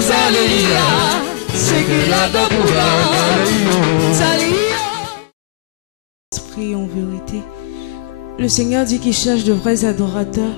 Zalia, c'est que la Esprit en vérité. Le Seigneur dit qu'il cherche de vrais adorateurs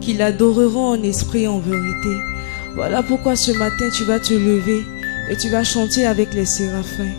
qui l'adoreront en esprit et en vérité. Voilà pourquoi ce matin tu vas te lever et tu vas chanter avec les séraphins.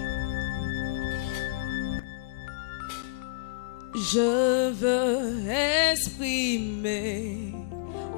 Je veux exprimer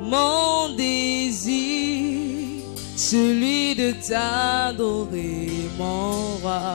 mon désir, celui de t'adorer, mon roi.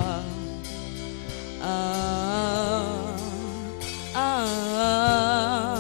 Ah, ah, ah,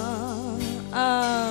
ah.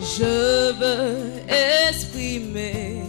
Je veux exprimer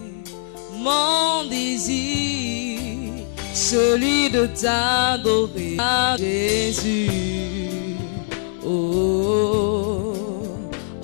mon désir, celui de t'adorer, Jésus. Oh,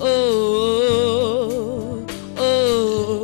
oh, oh, oh.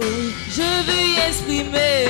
Je veux exprimer,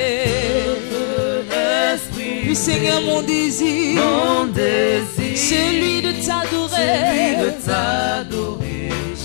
oui Seigneur, mon désir, celui de t'adorer,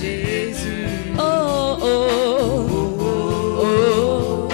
Jésus. Oh, oh, oh, oh, oh,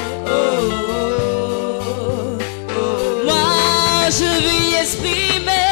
oh. Moi je veux exprimer,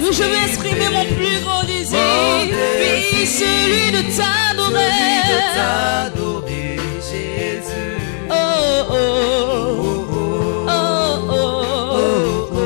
oui je veux exprimer mon plus grand désir, oui celui de t'adorer, Jésus. Oh, oh, oh, oh, oh, oh.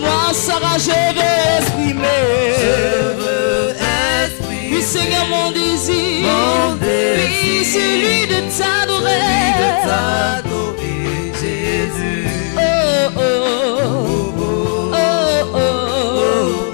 Moi Sarah je veux exprimer, oui Seigneur mon désir, oui celui de t'adorer, Jésus. Oh, oh, oh, oh, oh,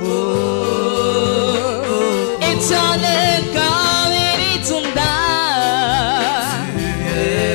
oh. Éternel comme un étendard,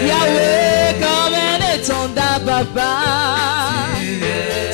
Yahweh comme un étendard, papa.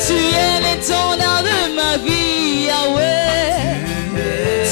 Tu es l'étendard de ma vie, Yahweh.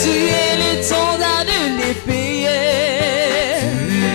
Tu es l'étendard de l'épée.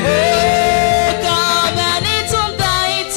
Oh, comme un étendard,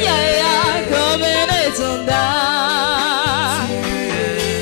yeah, comme un étendard.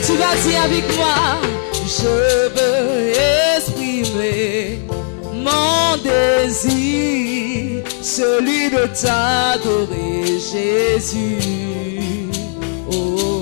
Tu vas dire avec moi, je veux exprimer mon désir, celui de t'adorer, Jésus. Oh,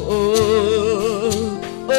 oh, oh, oh,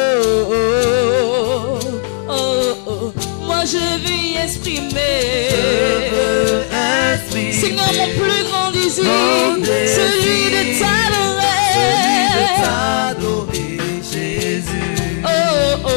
oh, oh. Moi je veux exprimer, Seigneur, mon plus grand désir, celui de t'adorer, Jésus. Oh, oh,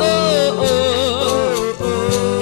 oh, oh, oh.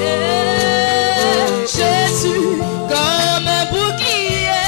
Eh, Jésus, comme un bouclier,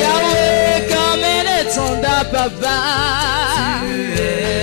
Yahweh comme un étendard, papa.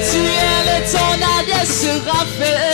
Tu es l'étendard des séraphins,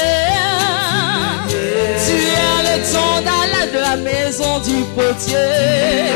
tu es l'étendard de la maison du potier,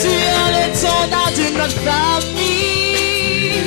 tu es l'étendard de notre famille,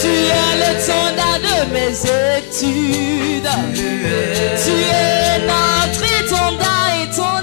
tu es l'étendard de mes études, tu es notre étendard,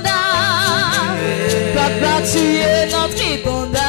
papa, tu es notre étendard.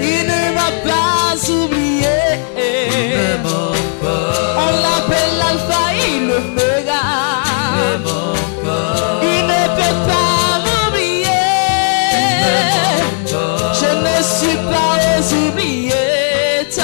Il ne m'a pas oublié, on l'appelle l'alpha et l'oméga. Il ne peut pas m'oublier, je ne suis pas aux oubliettes.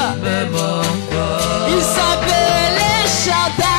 Il s'appelle El Shaddai.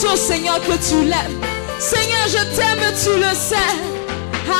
démontrer au Seigneur que tu l'aimes. Seigneur, je t'aime, tu le sais.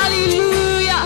Alléluia.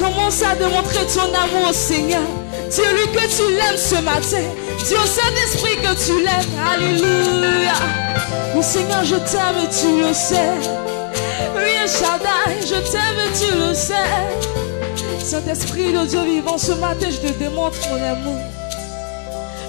Commence à démontrer ton amour au Seigneur. Dis-lui que tu l'aimes ce matin. Dis au Saint-Esprit que tu l'aimes. Alléluia. Oui, Seigneur, je t'aime, tu le sais. Oui, El Shaddai, je t'aime, tu le sais. Saint-Esprit de Dieu vivant, ce matin, je te démontre mon amour.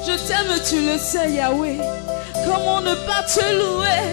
Je t'aime, tu le sais, Yahweh. Comment ne pas te louer?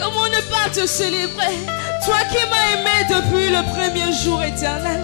Comment ne pas te célébrer? Toi qui m'as aimé depuis le premier jour éternel.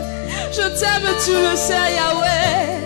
Je t'aime, tu le sais, Yahweh.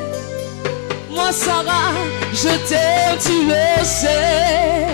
Moi, Sarah, je t'aime, tu le sais.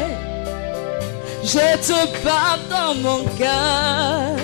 Je te parle dans mon cœur.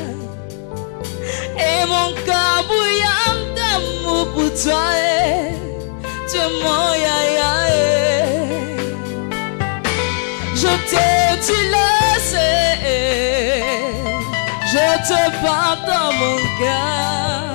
Et mon cœur bouillant d'amour pour toi. Tu es mon yaya. Je t'aime, tu le sais. Je te parle dans mon cœur.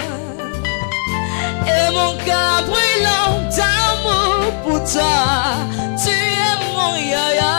Et mon cœur brûlant d'amour pour toi. Tu es mon yaya.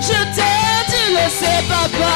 Je t'aime, tu le sais, papa.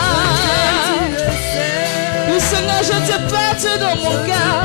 Oui, Seigneur, je te porte dans mon cœur.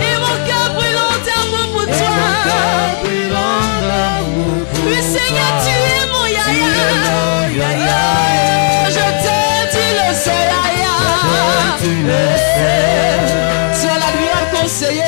Et mon cœur brûlant d'amour pour toi. Oui, Seigneur, tu es mon yaya. Je t'aime, tu le sais, yaya. Tu es la lumière conseillère.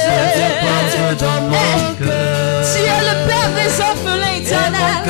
Tu es le Père des orphelins éternels.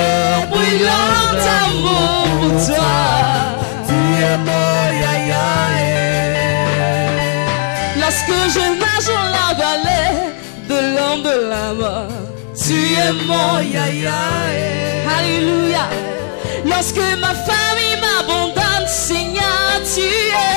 Brûlant d'amour pour toi. Lorsque je marche dans la vallée de l'ombre de la mort, tu es mon yaya. Alléluia. Lorsque ma famille m'abandonne, Seigneur, tu es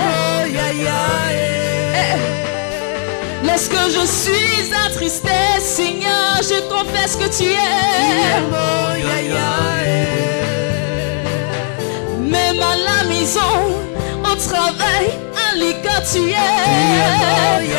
mon yaya. Lorsque je suis attristé, Seigneur, je confesse que tu es mon yaya. Même à la maison, au travail, à l'école, tu es.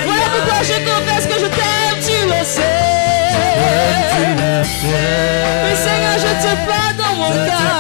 Voilà pourquoi je confesse que je t'aime, tu le sais. Mais Seigneur, je te parle dans mon cœur.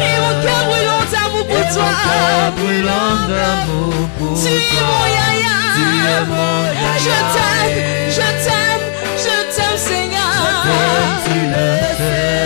Et mon cœur brûlant d'amour pour toi. Tu es mon yaya. Je t'aime, je t'aime, je t'aime, Seigneur.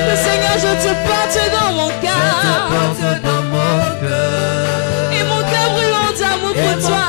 Mais Seigneur, je te porte dans mon cœur. Et mon cœur brûlant d'amour pour toi.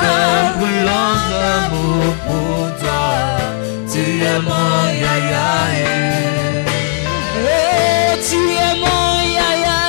Tu es mon yaya. Oh, tu es mon yaya.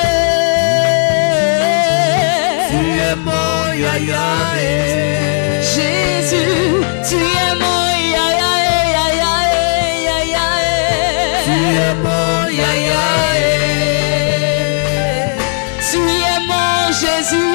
Tu es mon yaya. Jésus, tu es mon yaya, yaya, yaya. Tu es mon yaya. Tu es mon Jésus,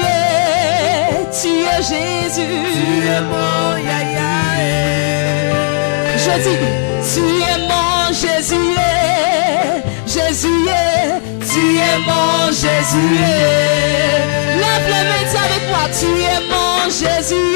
tu es Jésus. Tu es mon yaya. Je dis, tu es mon Jésus, Jésus, tu es mon Jésus. Lève les mains avec moi, tu es mon Jésus,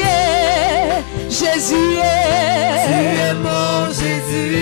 Jésus. Tu es mon Jésus.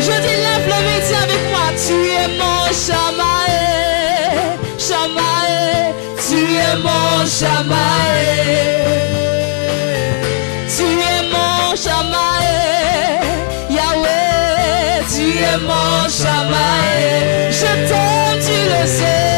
Je dis, lève les mains avec moi, tu es mon Shamae, Shamae, tu es mon Shamae. Tu es mon Shamae, Yahweh, tu es mon Shamae. Je t'aime, tu le sais.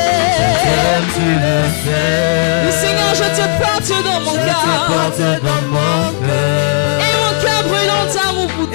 Oui, Seigneur, je te porte dans mon cœur. Et mon cœur brûlant d'amour pour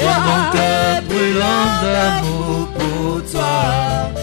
toi.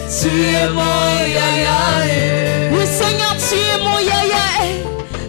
Tu es mon yaya. Oui, Seigneur, tu es mon yaya.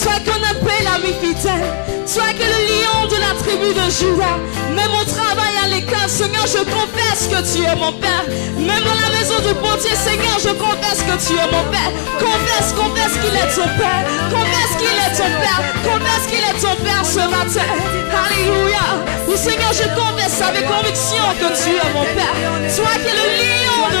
Toi qu'on appelle l'ami fidèle. Toi qui es le lion de la tribu de Juda. Même au travail, à l'école, Seigneur, je confesse que tu es mon Père. Même dans la maison du portier, Seigneur, je confesse que tu es mon Père. Confesse qu'il est ton Père. Confesse qu'il est ton Père. Confesse qu'il est ton Père ce matin. Alléluia. Oui, Seigneur, je confesse avec conviction que tu es mon Père. Toi qui es le lion de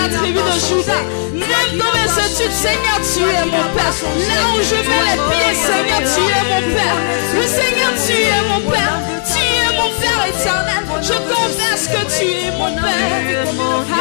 la tribu de Juda. Même dans mes études, Seigneur, tu es mon Père. Là où je mets les pieds, Seigneur, tu es mon Père. Oui, Seigneur, tu es mon Père. Tu es mon Père éternel. Je confesse que tu es mon Père.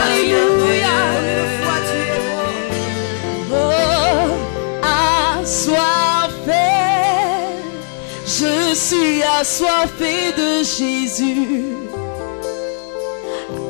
Alléluia. Je suis assoiffé de Jésus.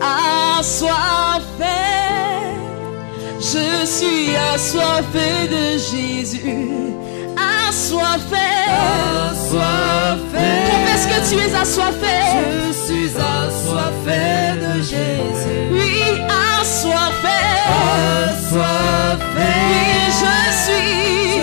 Assoiffé. Je suis assoiffé de Jésus. Assoiffé. Assoiffé. Confesse que tu es assoiffé. Je suis assoiffé de Jésus. Oui, assoiffé. Assoiffé. Oui, je suis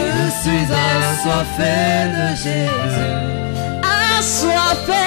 assoiffé de Jésus. Assoiffé.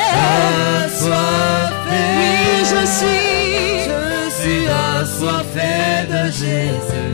Assoiffé. Oui, je suis assoiffé de Jésus.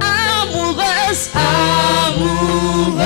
Amoureuse. Amoureuse.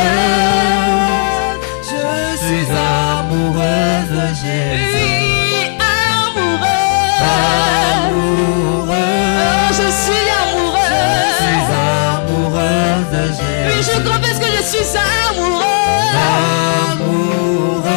Je suis amoureuse de Jésus. Oui, amoureuse. Amoureuse. Oh, je suis amoureuse. Je suis amoureuse de Jésus. Oui, je confesse que je suis amoureuse. Amoureuse.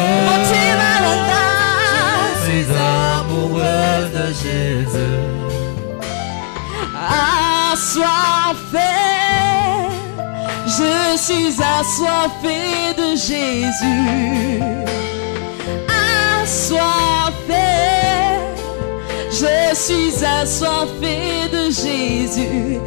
Je suis amoureuse de Jésus. Assoiffé. Je suis assoiffé de Jésus. Assoiffé. Je suis assoiffé de Jésus.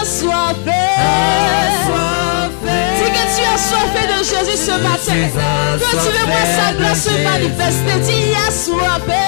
Assoiffé. Dis que tu es assoiffé de Jésus ce matin. Que tu veux voir sa gloire se manifester. Dis assoiffé.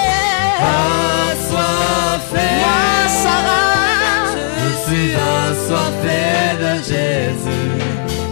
Assoiffé. Moi, Sarah. Je suis assoiffé de Jésus.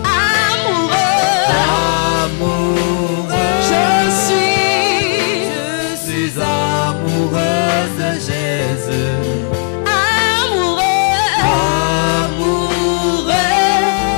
Amoureux. Amoureux. Je suis amoureuse de Jésus. amoureux. Amoureux.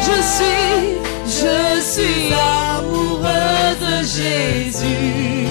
Je suis amoureuse de Jésus.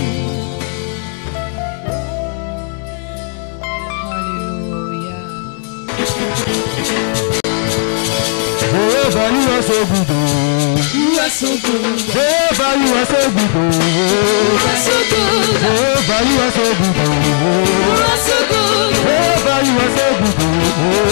Alléluia. Jehovah, you are so good. You are so good. Jehovah, you are so good. You are so good. Jehovah, you are so good. You are so good. Jehovah, you are so good.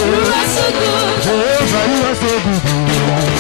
You are so good. Jehovah, you are so good.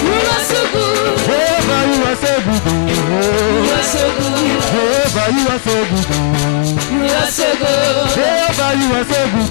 You are so good. Jehovah, you are so good. You are so good. Jehovah, you are so good. You are so good. Jehovah, you are so good.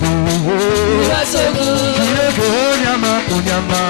You are so good. Kirege onyama, onyama.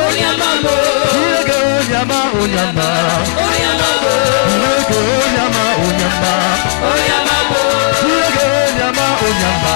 Onyamamo. Kirege onyama, onyama. Onyamamo. Kirege onyama, onyama. Onyamamo. Kirege onyama, onyama.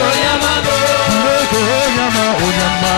Onyamamo. Kirege onyama, onyama.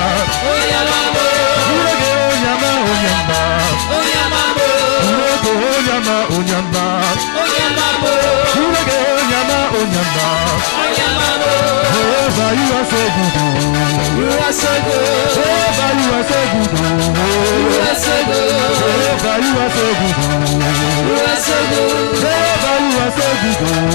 Onyamamo. Kirege onyama, onyama. Onyamamo. Kirege onyama, onyama. Onyamamo. Kirege onyama, onyama. Onyamamo. Jehovah, you are so good. You are so good. Jehovah, you are so good. You are so good. Jehovah, you are so good. You are so good. Jehovah, you are so good.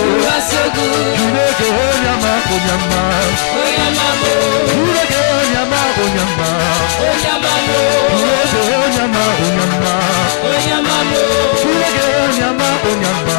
You are so good. Kirege onyama, onyama. Onyamamo. Kirege onyama, onyama. Onyamamo. Kirege onyama, onyama. Onyamamo. Kirege onyama, onyama.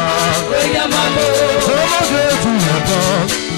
Onyamamo. Oh mon Dieu, tu es bon.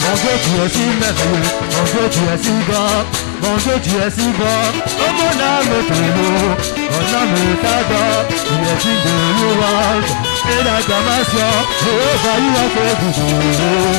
Mon Dieu, tu es si merveilleux. Mon Dieu, tu es si bon. Mon Dieu, tu es si bon. Oh mon âme te loue. Mon âme t'adore. Tu es digne de louange et d'acclamation. Jehovah, you are so good.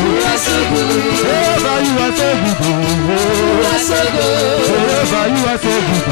You are so good. Jehovah, you are so good. You are so good. Jehovah, you are so good.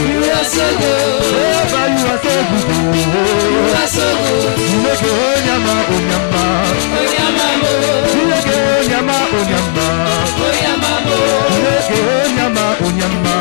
You are so good. Jehovah, you are so good. You are so good. Kirege onyama, onyama. Onyamamo. Kirege onyama, onyama. Onyamamo. Kirege onyama, onyama.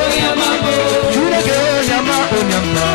Onyamamo. Kirege onyama, onyama.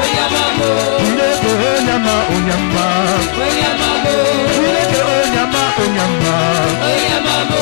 Onyamamo. Kirege onyama, onyama. Onyamamo. Kirege onyama, onyama. Onyamamo.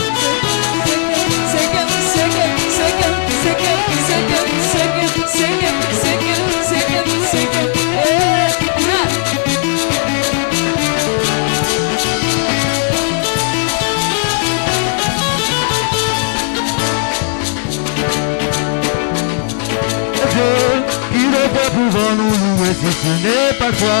Qui devrait pouvoir nous louer si ce n'est pas toi?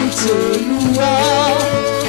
Nous te louons,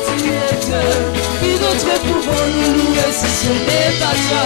tu es Dieu. Qui d'autre pouvons nous louer si ce n'est pas toi?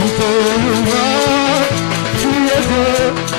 Nous te louons, tu es Dieu,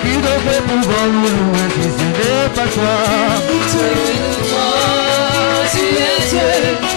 qui devrait pouvoir nous louer si ce n'est pas toi? Nous te louons, tu es Dieu,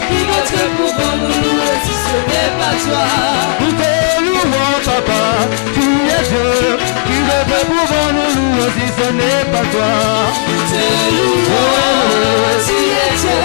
qui d'autre pouvons nous louer si ce n'est pas toi? Nous te louons, papa, tu es Dieu, qui devrait pouvoir nous louer si ce n'est pas toi? Nous te louons, tu es Dieu,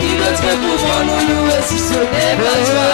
qui d'autre pouvons nous louer si ce n'est pas toi?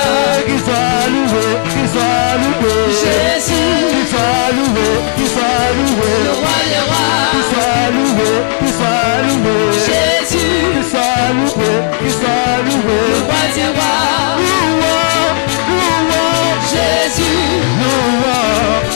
Qu'il soit loué, qu'il soit loué, Jésus, qu'il soit loué, qu'il soit loué, le roi des rois. qu'il soit loué, qu'il soit loué, Jésus, qu'il soit loué, qu'il soit loué. le roi des rois. Louons, louons, Jésus, louons,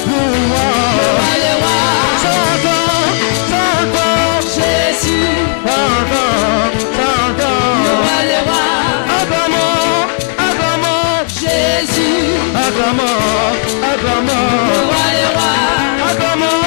le louons. roi des rois. Chantons, chantons, Jésus, chantons, le chantons. roi des rois. Acclamons, acclamons, Jésus, acclamons, le acclamons. roi des rois. Acclamons,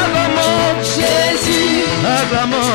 acclamons, Jésus, acclamons,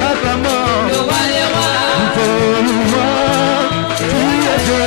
acclamons. le roi des rois. Nous te louons, tu es Dieu,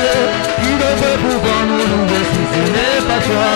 qui devrait pouvoir nous louer si ce n'est pas toi.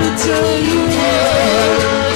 Nous te louons,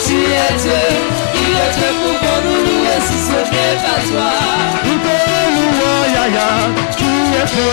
tu es Dieu, qui d'autre pouvons nous louer si ce n'est pas toi? Nous te louons, Yaya, tu es Dieu,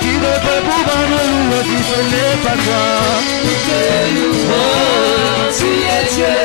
qui devrait pouvoir nous louer si ce n'est pas toi. Nous te louons, tu es Dieu,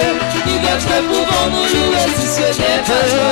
qui d'autre pouvons nous louer si ce n'est pas toi?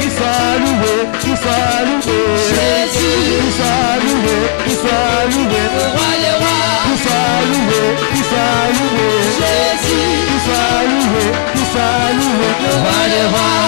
Qu'il soit loué, qu'il soit loué, Jésus, qu'il soit loué, qu'il soit loué, le roi des rois. qu'il soit loué, qu'il soit loué, Jésus, qu'il soit loué, qu'il soit loué, le roi des rois.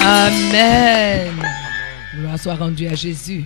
Amen. Gloire soit rendue à Jésus.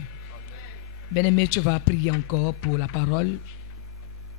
Bien-aimé, tu vas prier encore pour la parole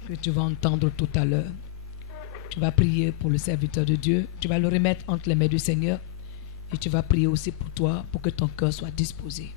que tu vas entendre tout à l'heure. Tu vas prier pour le serviteur de Dieu. Tu vas le remettre entre les mains du Seigneur. Et tu vas prier aussi pour toi, pour que ton cœur soit disposé.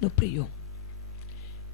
Nous prions.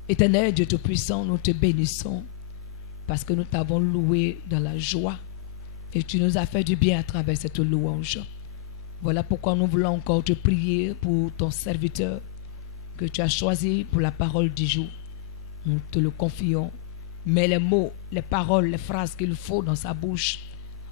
Éternel Dieu Tout-Puissant, nous te bénissons parce que nous t'avons loué dans la joie et tu nous as fait du bien à travers cette louange. Voilà pourquoi nous voulons encore te prier pour ton serviteur que tu as choisi pour la parole du jour. Nous te le confions. Mets les mots, les paroles, les phrases qu'il faut dans sa bouche,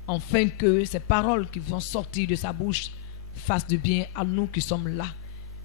afin que ces paroles qui vont sortir de sa bouche fassent du bien à nous qui sommes là.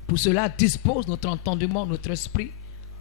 Pour cela, dispose notre entendement, notre esprit,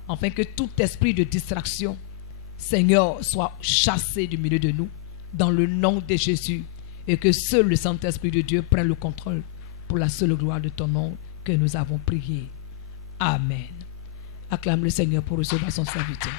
afin que tout esprit de distraction, Seigneur, soit chassé du milieu de nous, dans le nom de Jésus, et que seul le Saint-Esprit de Dieu prenne le contrôle pour la seule gloire de ton nom que nous avons prié. Amen. Acclame le Seigneur pour recevoir son serviteur.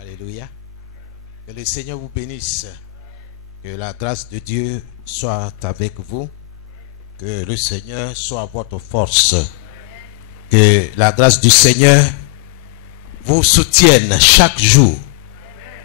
Alléluia. Que le Seigneur vous bénisse. Que la grâce de Dieu soit avec vous. Que le Seigneur soit votre force. Que la grâce du Seigneur vous soutienne chaque jour.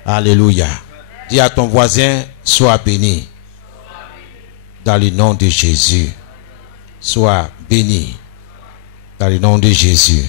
Alléluia. Dis à ton voisin, sois béni. Dans le nom de Jésus. Sois béni. Dans le nom de Jésus.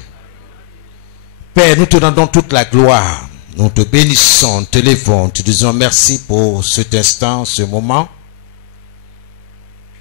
Père, nous te rendons toute la gloire. Nous te bénissons, te levons, te disons merci pour cet instant, ce moment.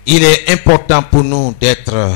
Il est important pour nous d'être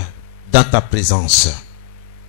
dans ta présence.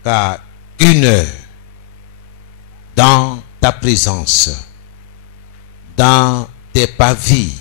Car une heure dans ta présence, dans tes pavis,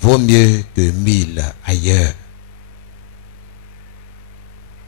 vaut mieux que 1000 ailleurs.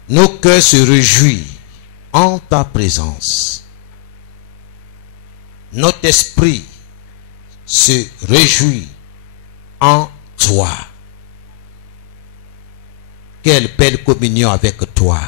Nos cœurs se réjouissent en ta présence. Notre esprit se réjouit en toi. Quelle belle communion avec toi.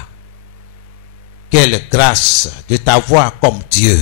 Quelle grâce de t'avoir comme Dieu,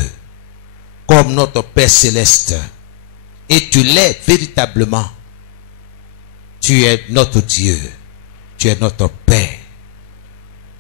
comme notre Père Céleste. Et tu l'es véritablement. Tu es notre Dieu. Tu es notre Père.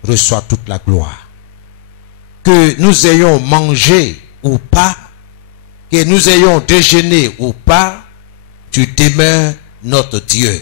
Reçois toute la gloire. Que nous ayons mangé ou pas, que nous ayons déjeuné ou pas, tu demeures notre Dieu.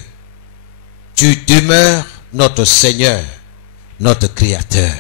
Tu demeures notre Seigneur, notre Créateur.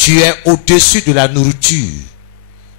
Tu es au-dessus de la nourriture.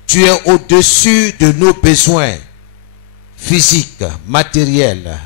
Tu es au-dessus de nos besoins physiques, matériels,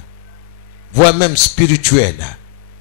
voire même spirituels.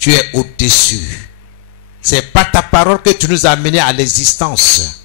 Tu es au-dessus. C'est par ta parole que tu nous as amenés à l'existence.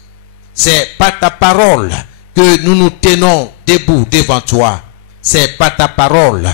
C'est par ta parole que nous nous tenons debout devant toi. C'est par ta parole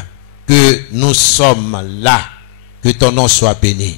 que nous sommes là. Que ton nom soit béni.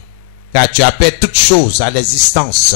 Car tu appelles toutes choses à l'existence.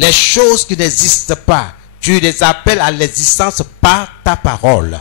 Les choses qui n'existent pas, tu les appelles à l'existence par ta parole.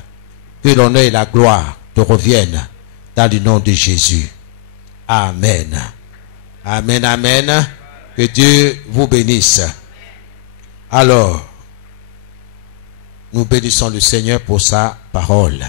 Que l'honneur et la gloire te reviennent dans le nom de Jésus. Amen. Amen, amen. Que Dieu vous bénisse. Alors, nous bénissons le Seigneur pour sa parole.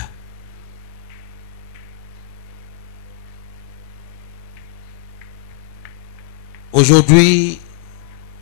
Aujourd'hui,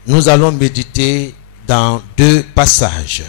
nous allons méditer dans 2 passages.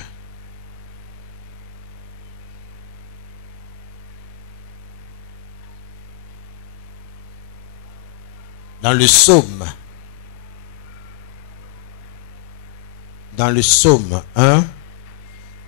Dans le psaume 1,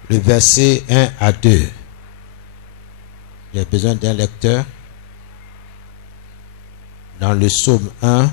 le verset 1 à 2. J'ai besoin d'un lecteur. Dans le psaume 1,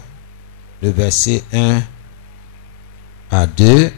le verset 1 à 2.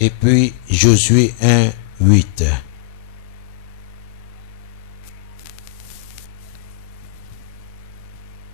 Et puis Josué 1, 8.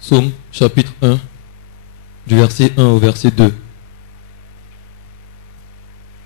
Psaume chapitre 1, du verset 1 au verset 2.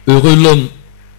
Heureux l'homme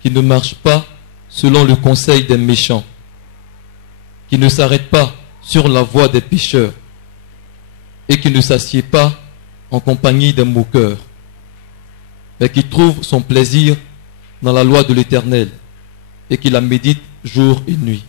qui ne marche pas selon le conseil des méchants, qui ne s'arrête pas sur la voie des pécheurs, et qui ne s'assied pas en compagnie des moqueurs, mais qui trouve son plaisir dans la loi de l'Éternel, et qui la médite jour et nuit.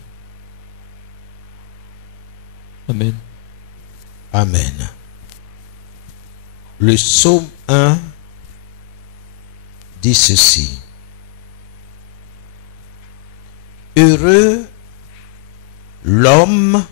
Amen. Amen. Le psaume 1 dit ceci. Heureux l'homme,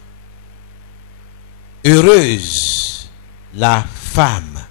heureuse la femme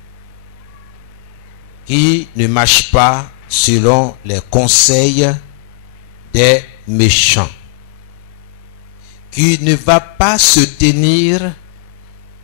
qui ne marche pas selon les conseils des méchants, qui ne va pas se tenir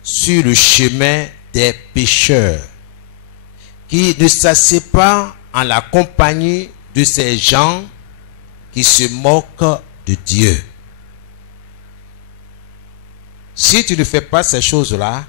sur le chemin des pécheurs, qui ne s'assied pas en la compagnie de ces gens qui se moquent de Dieu. Si tu ne fais pas ces choses-là,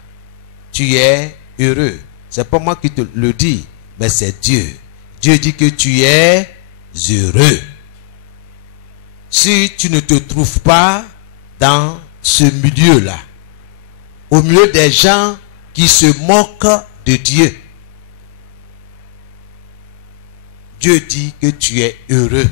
tu es heureux. C'est pas moi qui te le dis, mais c'est Dieu. Dieu dit que tu es heureux. Si tu ne te trouves pas dans ce milieu-là, au milieu des gens qui se moquent de Dieu, Dieu dit que tu es heureux.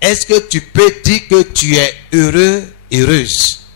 Est-ce que tu peux dire que tu es heureux, heureuse?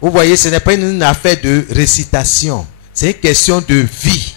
Vous voyez, ce n'est pas une affaire de récitation. C'est une question de vie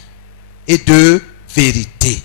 et de vérité.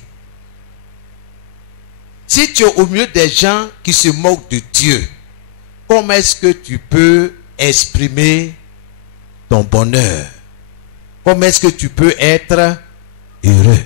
Si tu es au milieu des gens qui se moquent de Dieu, comment est-ce que tu peux exprimer ton bonheur? Comment est-ce que tu peux être heureux?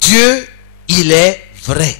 Dieu, il est vrai.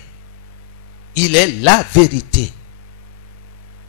Il est la vérité.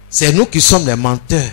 C'est nous qui sommes les menteurs.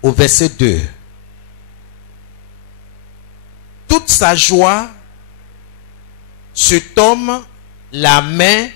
Au verset 2. Toute sa joie, cet homme la met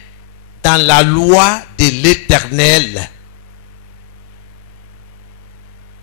dans la loi de l'Éternel.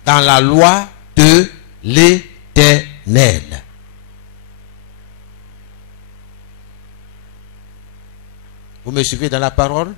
Dans la loi de l'Éternel. Vous me suivez dans la parole?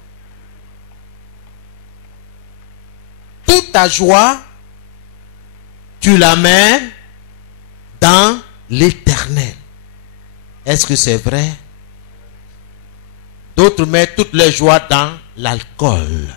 Toute ta joie, tu la mets dans l'Éternel. Est-ce que c'est vrai? D'autres mettent toute leur joie dans l'alcool.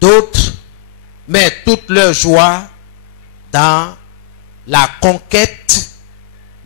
D'autres mettent toute leur joie dans la conquête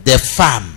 des femmes,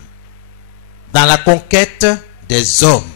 dans la conquête des hommes.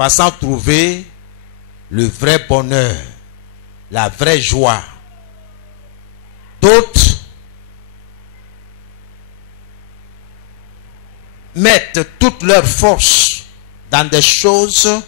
pensant trouver le vrai bonheur, la vraie joie. D'autres mettent toute leur force dans des choses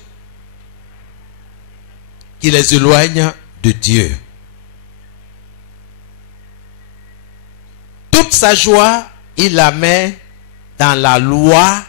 qui les éloignent de Dieu. Toute sa joie, il la met dans la loi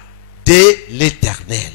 de l'Éternel.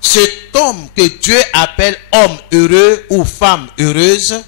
Cet homme que Dieu appelle homme heureux ou femme heureuse,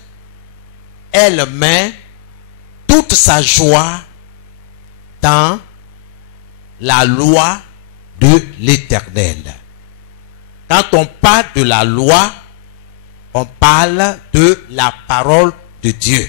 elle met toute sa joie dans la loi de l'Éternel. Quand on parle de la loi, on parle de la parole de Dieu.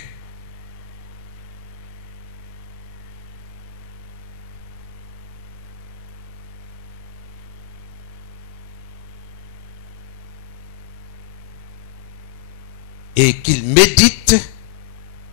Et qu'il médite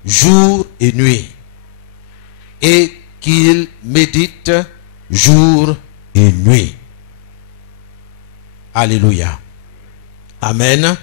jour et nuit. Et qu'il médite jour et nuit. Alléluia. Amen.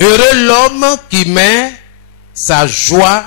Heureux l'homme qui met sa joie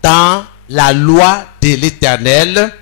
dans la loi de l'Éternel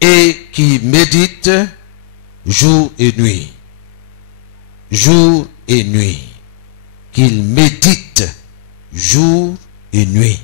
et qui médite jour et nuit. Jour et nuit. Qu'il médite jour et nuit.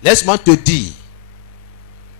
Laisse-moi te dire,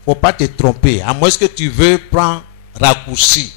faut pas te tromper, à moins que tu veux prendre raccourci.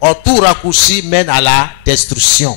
Or, tout raccourci mène à la destruction.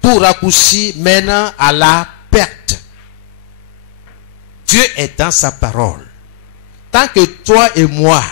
Tout raccourci mène à la perte. Dieu est dans sa parole. Tant que toi et moi,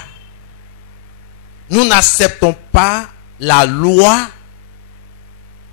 nous n'acceptons pas la loi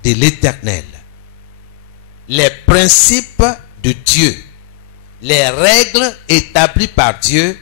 de l'Éternel, les principes de Dieu, les règles établies par Dieu,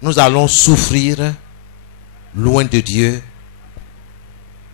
nous allons souffrir loin de Dieu.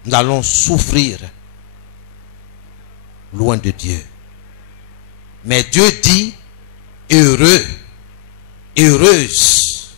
Nous allons souffrir loin de Dieu. Mais Dieu dit, heureux, heureuse,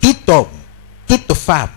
tout homme, toute femme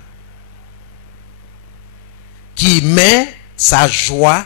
qui met sa joie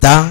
dans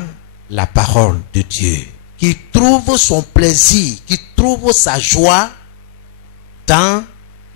la parole de Dieu, qui trouve son plaisir, qui trouve sa joie dans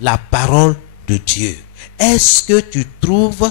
la parole de Dieu. Est-ce que tu trouves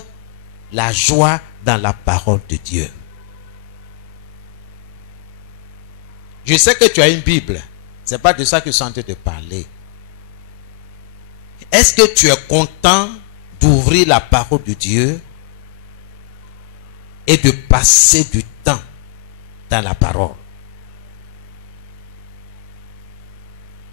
la joie dans la parole de Dieu? Je sais que tu as une Bible. Ce n'est pas de ça que je suis en train de parler. Est-ce que tu es content d'ouvrir la parole de Dieu et de passer du temps dans la parole?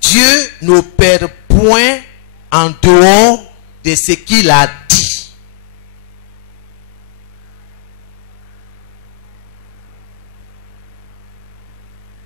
Dieu n'opère point en dehors de ce qu'il a dit.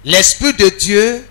L'Esprit de Dieu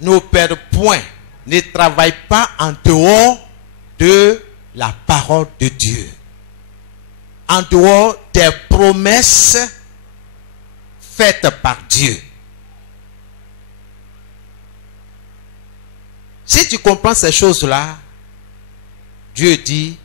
n'opère point, ne travaille pas en dehors de la parole de Dieu, en dehors des promesses faites par Dieu. Si tu comprends ces choses-là, Dieu dit,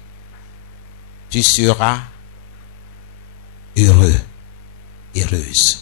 tu seras heureux, heureuse.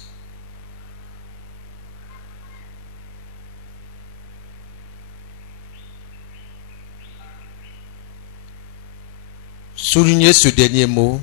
Soulignez ce dernier mot,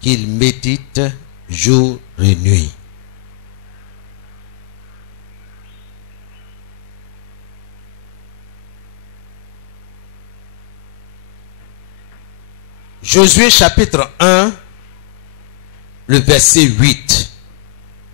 qu'il médite jour et nuit. Josué chapitre 1, le verset 8.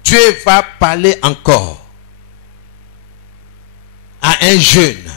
Dieu va parler encore à un jeune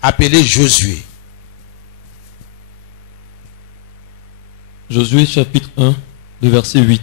appelé Josué. Josué chapitre 1, le verset 8.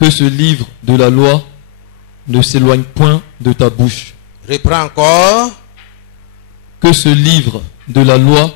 Que ce livre de la loi ne s'éloigne point de ta bouche. Reprends encore. que ce livre de la loi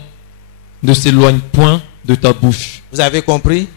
ne s'éloigne point de ta bouche. Vous avez compris?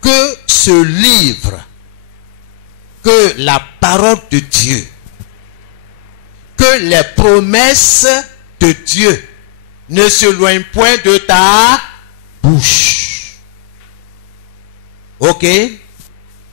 Que ce livre, que la parole de Dieu, que les promesses de Dieu ne s'éloignent point de ta bouche. Ok?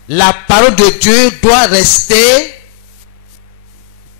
La parole de Dieu doit rester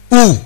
où?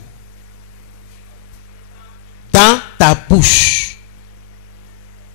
Dans ta bouche.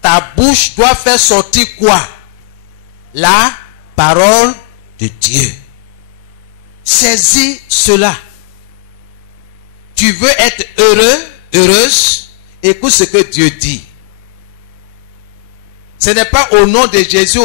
Ta bouche doit faire sortir quoi? La parole de Dieu. Saisis cela. Tu veux être heureux, heureuse? Écoute ce que Dieu dit. Ce n'est pas au nom de Jésus,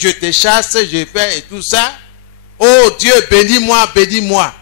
je te chasse, je fais et tout ça. Oh Dieu, bénis-moi, bénis-moi.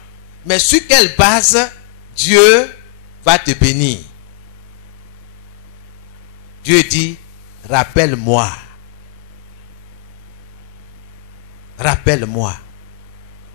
Mais sur quelle base Dieu va te bénir? Dieu dit, rappelle-moi. Rappelle-moi.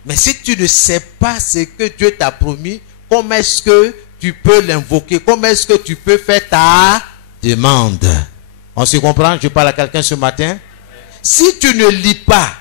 Mais si tu ne sais pas ce que Dieu t'a promis, comment est-ce que tu peux l'invoquer? Comment est-ce que tu peux faire ta demande? On se comprend? Je parle à quelqu'un ce matin. Si tu ne lis pas,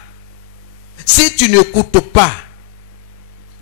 si tu n'écoutes pas,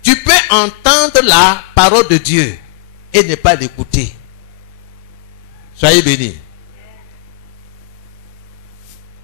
tu peux entendre la parole de Dieu et ne pas l'écouter. Soyez bénis.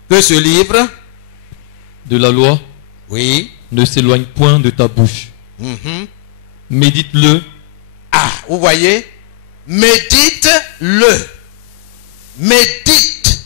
Que ce livre De la loi oui, ne s'éloigne point de ta bouche. Médite-le. Ah, vous voyez? Médite-le. Médite-le.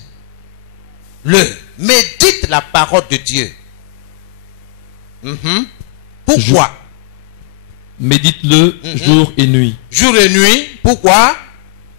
Médite la parole de Dieu. Pourquoi? Médite-le jour et nuit. Jour et nuit. Pourquoi?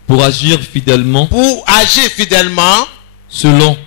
Pour agir fidèlement. Pour agir fidèlement. Selon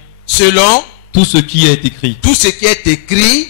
Tout ce qui est écrit. Tout ce qui est écrit.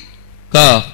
Car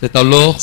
c'est alors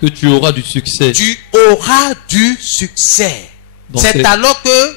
que tu auras du succès. Tu auras du succès. C'est alors que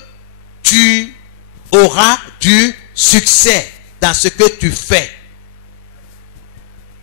tu auras du succès dans ce que tu fais.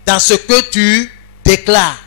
Dans ce que tu déclares.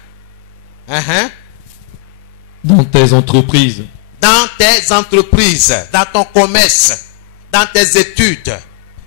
Dans tes entreprises. Dans tes entreprises. Dans ton commerce. Dans tes études.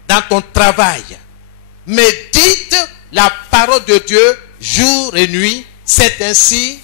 Dans ton travail. Médite la parole de Dieu jour et nuit. C'est ainsi,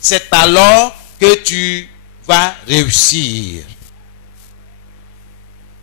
c'est alors que tu vas réussir.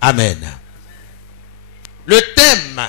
Amen. Le thème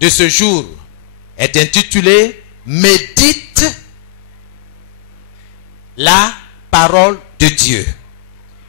de ce jour est intitulé Médite la parole de Dieu.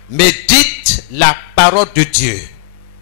Médite la parole de Dieu.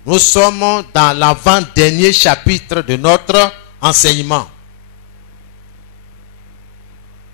Nous sommes dans l'avant-dernier chapitre de notre enseignement.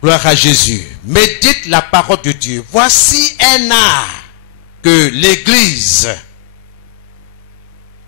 Gloire à Jésus. Médite la parole de Dieu. Voici un art que l'Église,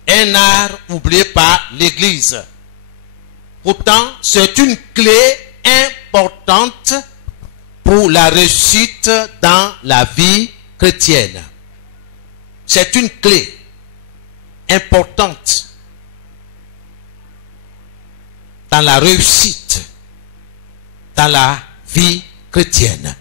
un art oublié par l'Église. Pourtant, c'est une clé importante pour la réussite dans la vie chrétienne. C'est une clé importante dans la réussite dans la vie chrétienne.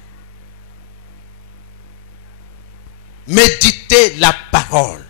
Méditer la parole,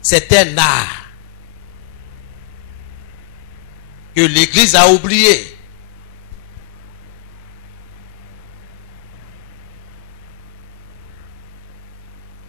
c'est un art que l'Église a oublié.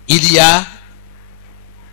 Il y a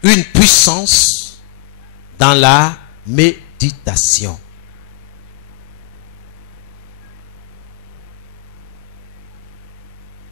une puissance dans la méditation.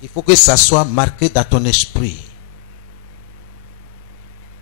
Il faut que ça soit marqué dans ton esprit.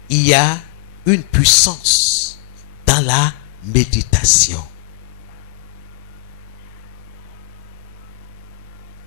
Il y a une puissance dans la méditation.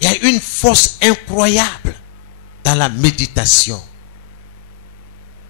Il y a une force incroyable dans la méditation.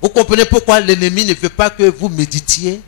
Vous comprenez pourquoi l'ennemi ne veut pas que vous méditiez?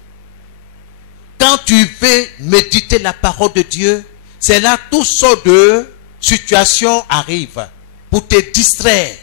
Quand tu veux méditer la parole de Dieu, c'est là toutes sortes de situations arrivent pour te distraire.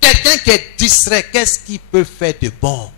Quelqu'un qui est distrait, qu'est-ce qu'il peut faire de bon?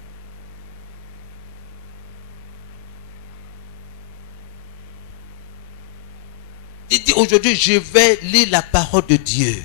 Il dit aujourd'hui, je vais lire la parole de Dieu.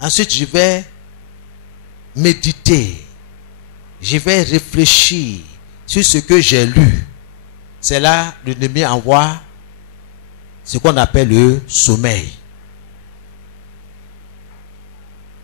Ensuite, je vais méditer. Je vais réfléchir sur ce que j'ai lu. C'est là que l'ennemi envoie ce qu'on appelle le sommeil.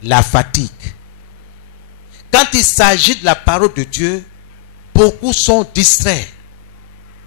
La fatigue. Quand il s'agit de la parole de Dieu, beaucoup sont distraits.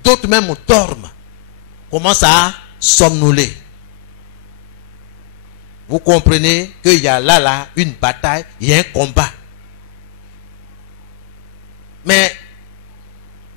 D'autres même dorment. Commencent à somnoler. Vous comprenez qu'il y a là une bataille, il y a un combat. Mais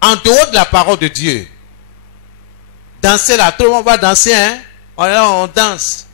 en dehors de la parole de Dieu, danser là, tout le monde va danser, hein? On est là, on danse.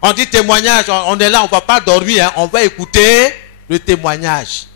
On dit témoignage, on est là, on ne va pas dormir, hein? On va écouter le témoignage.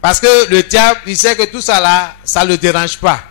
Parce que le diable, il sait que tout ça là, ça ne le dérange pas.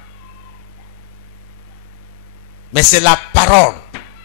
Mais c'est la parole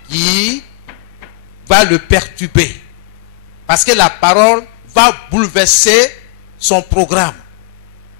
qui va le perturber. Parce que la parole va bouleverser son programme.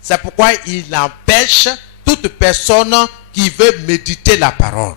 C'est pourquoi il empêche toute personne qui veut méditer la parole.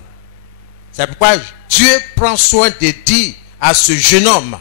C'est pourquoi Dieu prend soin de dire à ce jeune homme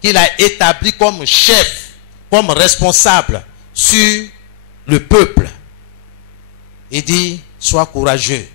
qu'il a établi comme chef, comme responsable sur le peuple. Il dit, sois courageux,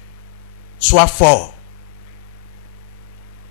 sois fort.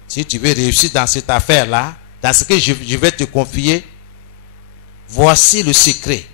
Si tu veux réussir dans cette affaire-là, dans ce que je vais te confier, voici le secret.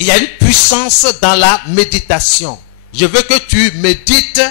Il y a une puissance dans la méditation. Je veux que tu médites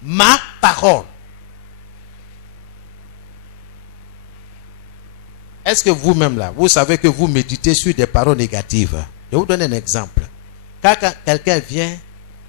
ma parole. Est-ce que vous-même là, vous savez que vous méditez sur des paroles négatives? Je vais vous donner un exemple. Quand quelqu'un vient,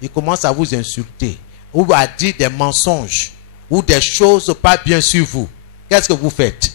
il commence à vous insulter, ou à dire des mensonges, ou des choses pas bien sur vous. Qu'est-ce que vous faites?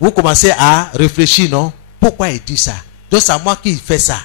Vous commencez à réfléchir, non? Pourquoi il dit ça? Donc c'est à moi qu'il fait ça.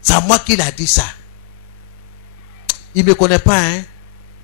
C'est à moi qu'il a dit ça. Il ne me connaît pas, hein?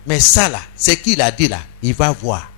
Mais ça là, c'est qu'il a dit là, il va voir.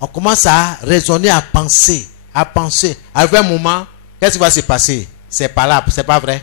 On commence à raisonner, à penser, à penser. À un moment, qu'est-ce qui va se passer? C'est pas là, c'est pas vrai.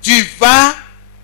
Tu vas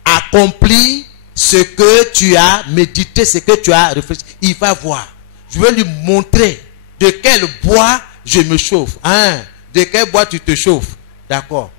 accomplir ce que tu as médité, ce que tu as réfléchi. Il va voir. Je vais lui montrer de quel bois je me chauffe. Hein? De quel bois tu te chauffes? D'accord.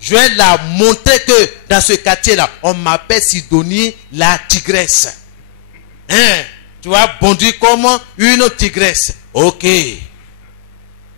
Je vais la montrer que dans ce quartier-là, on m'appelle Sidonie la tigresse. Hein? Tu vas bondir comme une tigresse. Ok.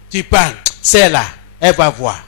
Tu parles. C'est là. Elle va voir.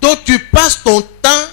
Donc tu passes ton temps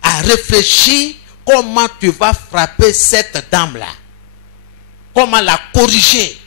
à réfléchir comment tu vas frapper cette dame-là. Comment la corriger.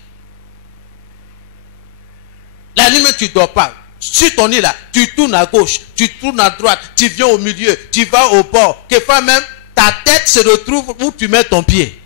La nuit, tu ne dors pas. Sur ton lit là, tu tournes à gauche, tu tournes à droite, tu viens au milieu, tu vas au bord. Quelquefois même, ta tête se retrouve où tu mets ton pied.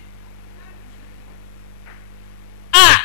Ah!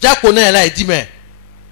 Jacques connaît là, il dit, mais,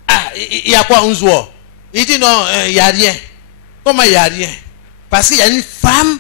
ah, il y a quoi un jour? Il dit, non, il n'y a rien. Comment il n'y a rien? Parce qu'il y a une femme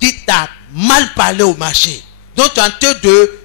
qui t'a mal parlé au marché. Donc tu es en train de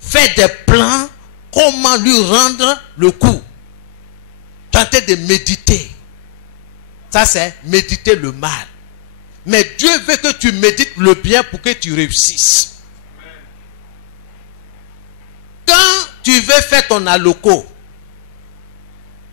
faire des plans, comment lui rendre le coup. Tu es en train de méditer. Ça c'est méditer le mal. Mais Dieu veut que tu médites le bien pour que tu réussisses. Quand tu veux faire ton alloco,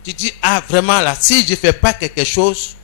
tu dis, ah vraiment là, si je ne fais pas quelque chose,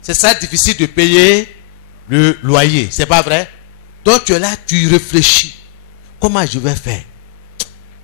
c'est ça difficile de payer le loyer. C'est pas vrai? Donc tu es là, tu réfléchis. Comment je vais faire?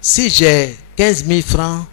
Si j'ai 15 000 francs,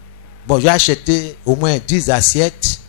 bon, je vais acheter au moins 10 assiettes,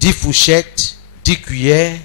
10 fourchettes, 10 cuillères,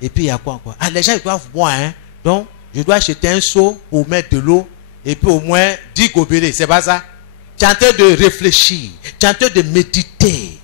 et puis il y a quoi encore? Ah, les gens ils doivent boire, hein? Donc, je dois acheter un seau pour mettre de l'eau, et puis au moins 10 gobelets. C'est pas ça? Tu es en train de réfléchir, tu es en train de méditer.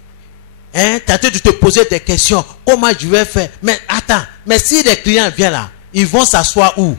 Hein? Tu es en train de te poser des questions. Comment je vais faire? Mais attends, mais si les clients viennent là, ils vont s'asseoir où?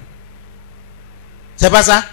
C'est pas ça?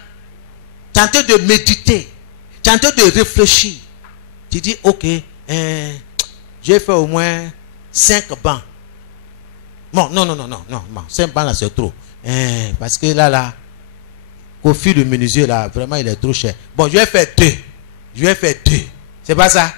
Tu es en train de méditer. Tu es en train de réfléchir. Tu dis, ok, j'ai fait au moins 5 bancs. Bon, non, 5 bancs là c'est trop. Parce que là, Kofi le menuisier là, vraiment il est trop cher. Bon, je vais faire 2. Je vais faire 2. C'est pas ça?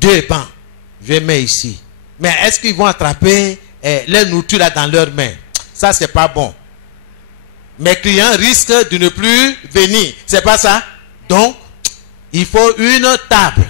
2 bancs. Je vais mettre ici. Mais est-ce qu'ils vont attraper les nourritures là dans leurs mains. Ça, c'est pas bon. Mes clients risquent de ne plus venir. C'est pas ça? Donc, il faut une table.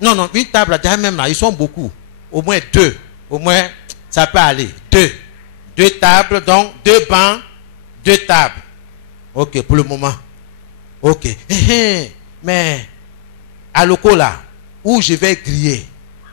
Non, non, une table, même là, ils sont beaucoup. Au moins 2. Au moins, ça peut aller. 2. 2 tables, donc 2 bancs, 2 tables. Ok, pour le moment. Ok. Mais, à l'oco là, où je vais griller,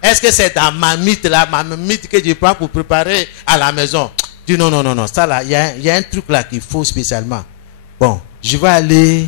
est-ce que c'est dans ma mythe là, ma mythe que je prends pour préparer à la maison? Je dis non, non, non, non. Ça là, il y a un truc là qu'il faut spécialement. Bon, je vais aller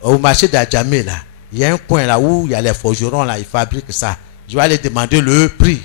au marché d'Adjamé là. Il y a un coin là où il y a les forgerons là, ils fabriquent ça. Je vais aller demander le prix.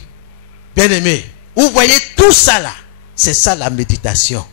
Bien aimé, vous voyez tout ça là. C'est ça la méditation.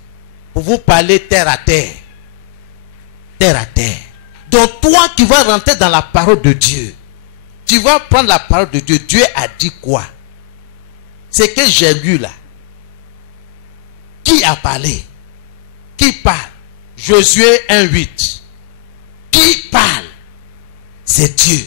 Pour vous parler terre à terre. Terre à terre. Donc toi qui vas rentrer dans la parole de Dieu, tu vas prendre la parole de Dieu. Dieu a dit quoi? C'est que j'ai lu là. Qui a parlé? Qui parle? Josué 1:8. Qui parle? C'est Dieu.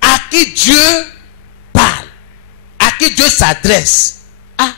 À qui Dieu parle? À qui Dieu s'adresse? Ah!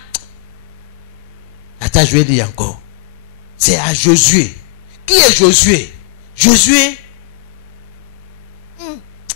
Attends, je vais lire encore. C'est à Josué. Qui est Josué? Josué.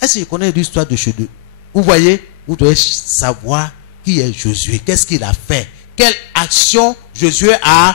Est-ce que vous connaissez l'histoire de Josué? Vous voyez, vous devez savoir qui est Josué. Qu'est-ce qu'il a fait? Quelle action Josué a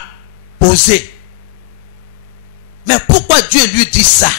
posée? Mais pourquoi Dieu lui dit ça?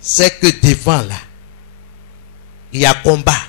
C'est que devant là, il y a combat.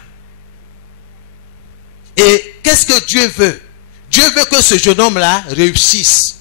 Et qu'est-ce que Dieu veut? Dieu veut que ce jeune homme-là réussisse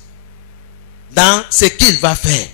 dans ce qu'il va faire.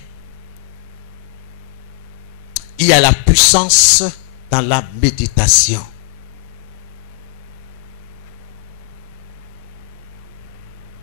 Il y a la puissance dans la méditation.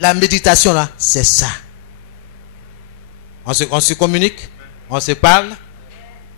La méditation là, c'est ça. On se communique, on se parle.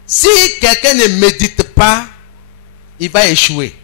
Si quelqu'un ne médite pas, il va échouer.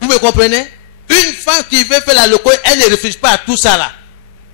Vous me comprenez? Une femme qui veut faire la loco, elle ne réfléchit pas à tout ça là.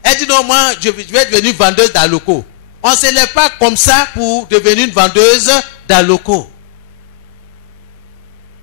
Elle dit non, moi je vais devenir vendeuse d'aloco. On ne se lève pas comme ça pour devenir une vendeuse d'aloco.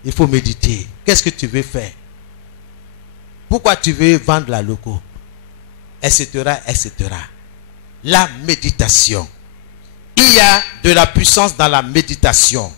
Il faut méditer. Qu'est-ce que tu veux faire? Pourquoi tu veux vendre la loco? Etc. etc. La méditation. Il y a de la puissance dans la méditation.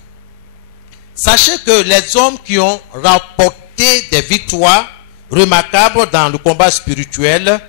Sachez que les hommes qui ont remporté des victoires remarquables dans le combat spirituel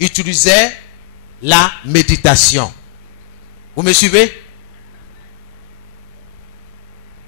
utilisaient la méditation. Vous me suivez?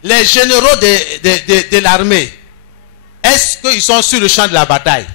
Les généraux de l'armée, est-ce qu'ils sont sur le champ de la bataille?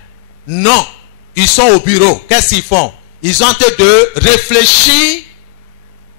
Non. Ils sont au bureau. Qu'est-ce qu'ils font? Ils ont en train de réfléchir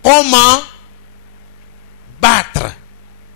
comment battre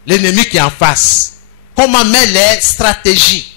l'ennemi qui est en face. Comment mettre les stratégies.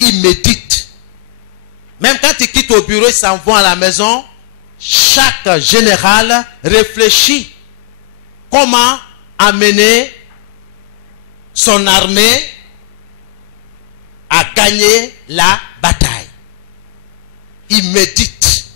Ils méditent. Même quand ils quittent au bureau, ils s'en vont à la maison. Chaque général réfléchit comment amener son armée à gagner la bataille. Il médite.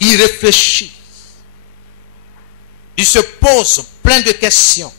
Il réfléchit. Il se pose plein de questions.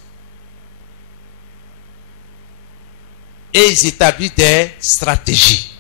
Et ils établissent des stratégies.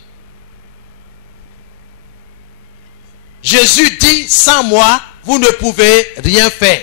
Jésus dit, sans moi, vous ne pouvez rien faire.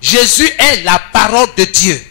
Jésus est la parole de Dieu.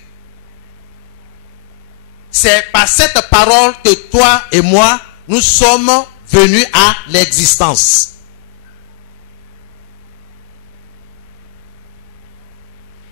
C'est par cette parole que toi et moi, nous sommes venus à l'existence.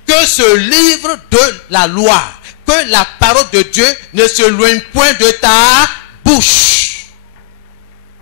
Que ce livre de la loi, que la parole de Dieu ne se loigne point de ta bouche.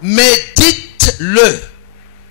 Médite-le.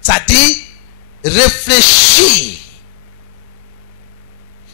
Ça dit réfléchis.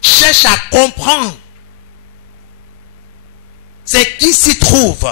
Cherche à comprendre ce qui s'y trouve.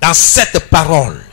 Dans cette parole.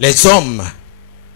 Les hommes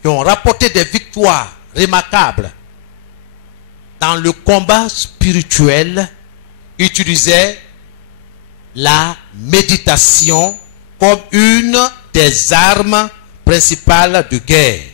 qui ont rapporté des victoires remarquables dans le combat spirituel utilisaient la méditation comme une des armes principales de guerre.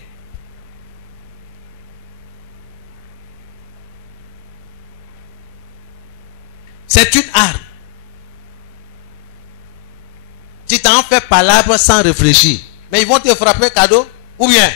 C'est une arme. Tu t'en fais palabre sans réfléchir. Mais ils vont te frapper cadeau ou bien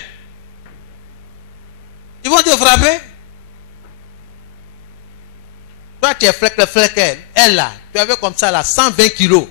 ils vont te frapper. Toi tu es flèque, elle là, tu avais comme ça là 120 kilos.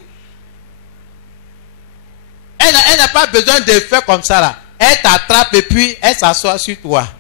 Elle n'a pas besoin de faire comme ça là. Elle t'attrape et puis elle s'assoit sur toi.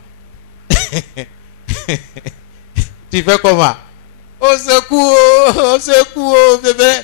Tu fais comment? Au secours, bébé.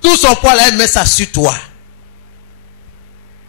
Tout son poids là, elle met ça sur toi.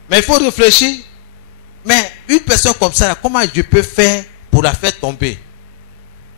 Mais il faut réfléchir. Mais une personne comme ça, là, comment je peux faire pour la faire tomber?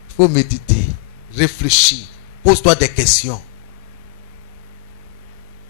Il faut méditer, réfléchir, pose-toi des questions.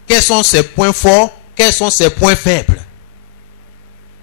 Quels sont ses points forts? Quels sont ses points faibles?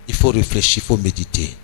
Il faut réfléchir, il faut méditer.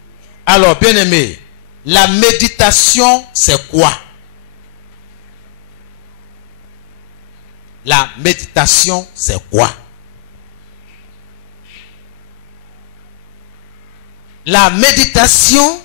Alors, bien aimé, la méditation, c'est quoi? La méditation, c'est quoi? La méditation,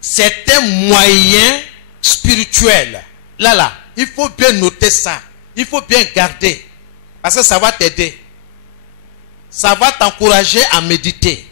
c'est un moyen spirituel. Là, il faut bien noter ça. Il faut bien garder. Parce que ça va t'aider. Ça va t'encourager à méditer.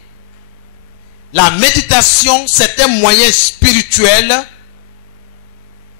La méditation, c'est un moyen spirituel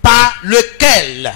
par lequel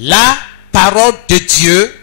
la parole de Dieu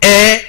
est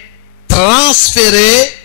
transférée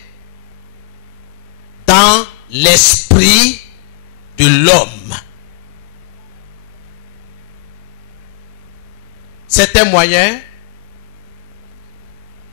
dans l'esprit de l'homme. C'est un moyen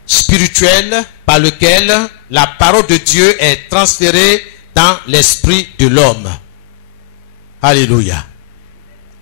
spirituel par lequel la parole de Dieu est transférée dans l'esprit de l'homme. Alléluia.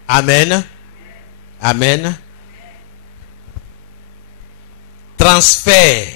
Amen. Amen. Transfert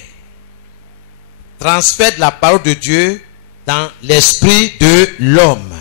de la parole de Dieu dans l'esprit de l'homme.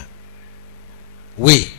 Oui.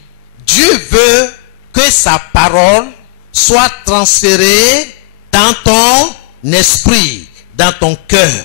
Dieu veut que sa parole soit transférée dans ton esprit, dans ton cœur.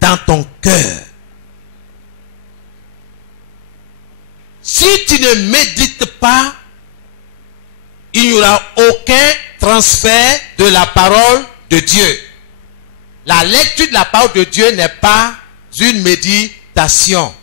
Dans ton cœur. Si tu ne médites pas, il n'y aura aucun transfert de la parole de Dieu. La lecture de la parole de Dieu n'est pas une méditation.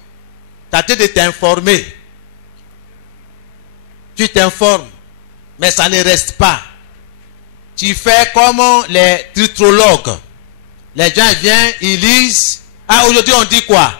Tu as de t'informer. Tu t'informes, mais ça ne reste pas. Tu fais comme les tritrologues. Les gens viennent, ils lisent. Ah, aujourd'hui on dit quoi?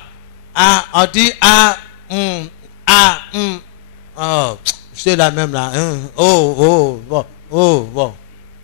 Ah, on dit oh, c'est la même là. Bon.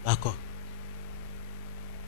D'accord.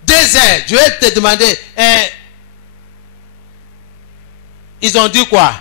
2 heures, je vais te demander. Ils ont dit quoi?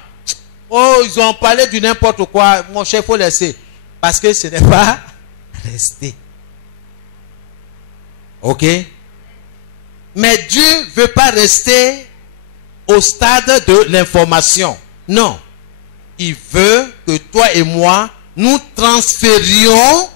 Oh, ils ont parlé du n'importe quoi. Mon chef, il faut laisser. Parce que ce n'est pas resté. Ok? Mais Dieu ne veut pas rester au stade de l'information. Non. Il veut que toi et moi, nous transférions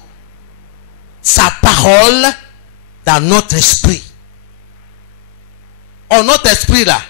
sa parole dans notre esprit. Or, notre esprit là,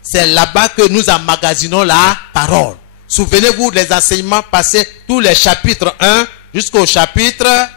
c'est là-bas que nous emmagasinons la parole. Souvenez-vous des enseignements passés, tous les chapitres 1 jusqu'au chapitre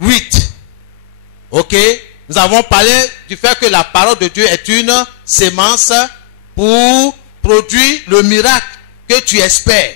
8. Ok? Nous avons parlé du fait que la parole de Dieu est une sémence pour produire le miracle que tu espères.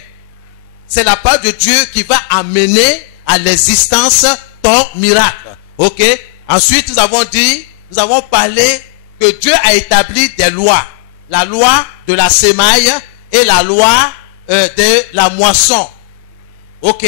C'est la parole de Dieu qui va amener à l'existence ton miracle. Ok? Ensuite, nous avons parlé que Dieu a établi des lois. La loi de la semaille et la loi de la moisson. Ok?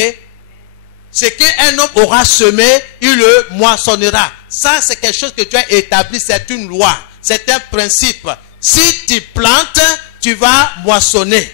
Ce qu'un homme aura semé, il le moissonnera. Ça, c'est quelque chose que Dieu a établi. C'est une loi. C'est un principe. Si tu plantes, tu vas moissonner.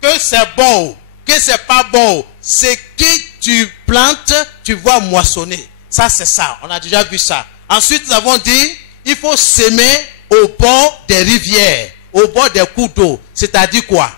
Que c'est bon, que c'est pas bon, ce que tu plantes, tu vas moissonner. Ça, c'est ça. On a déjà vu ça. Ensuite, nous avons dit, il faut s'aimer au bord des rivières, au bord des cours d'eau. C'est-à-dire quoi?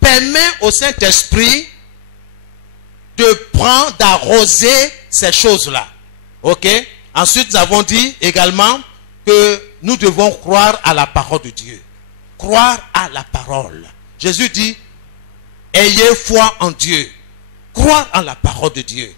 Paix permet au Saint-Esprit de prendre, d'arroser ces choses-là. Ok? Ensuite, nous avons dit également que nous devons croire à la parole de Dieu. Croire à la parole. Jésus dit, ayez foi en Dieu. Croire en la parole de Dieu.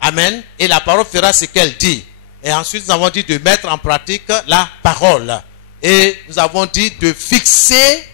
Amen. Et la parole fera ce qu'elle dit. Et ensuite, nous avons dit de mettre en pratique la parole. Et nous avons dit de fixer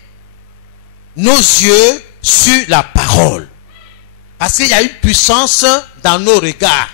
nos yeux sur la parole. Parce qu'il y a une puissance dans nos regards.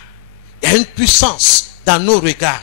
Il y a une puissance dans nos regards.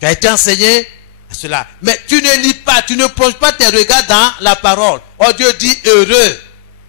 Tu as été enseigné à cela. Mais tu ne lis pas, tu ne plonges pas tes regards dans la parole. Oh, Dieu dit heureux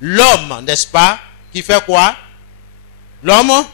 l'homme, n'est-ce pas, qui fait quoi? L'homme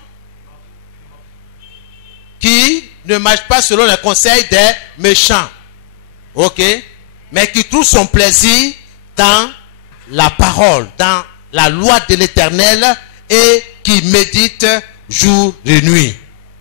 qui ne marche pas selon les conseils des méchants. Ok? Mais qui trouve son plaisir dans la parole, dans la loi de l'Éternel et qui médite jour et nuit.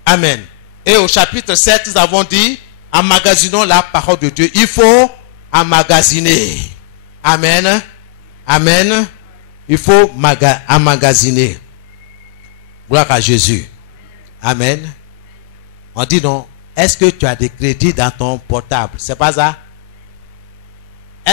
Amen. Et au chapitre 7, nous avons dit, emmagasinons la parole de Dieu. Il faut emmagasiner. Amen. Amen. Il faut emmagasiner. Gloire à Jésus. Amen. On dit non. Est-ce que tu as des crédits dans ton portable? C'est pas ça?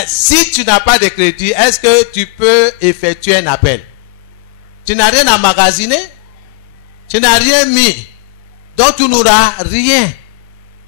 Si tu n'as pas de crédit, est-ce que tu peux effectuer un appel? Tu n'as rien emmagasiné? Tu n'as rien mis. Donc tu n'auras rien.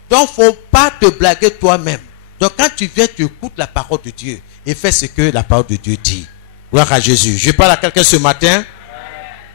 Donc il ne faut pas te blaguer toi-même. Donc quand tu viens, tu écoutes la parole de Dieu et fais ce que la parole de Dieu dit. Gloire à Jésus. Je parle à quelqu'un ce matin.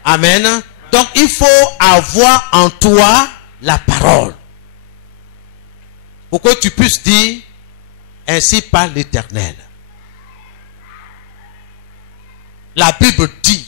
Amen. Donc il faut avoir en toi la parole. Pour que tu puisses dire, ainsi parle l'Éternel. La Bible dit,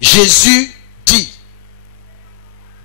Jésus dit,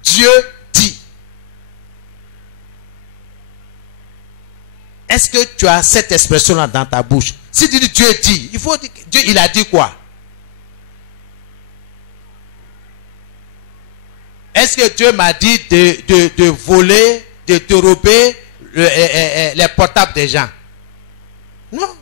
Dieu dit. Est-ce que tu as cette expression-là dans ta bouche? Si tu dis Dieu dit, il faut dire Dieu, il a dit quoi? Est-ce que Dieu m'a dit de voler, de dérober les portables des gens? Non.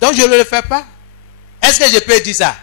Donc je ne le fais pas. Est-ce que je peux dire ça?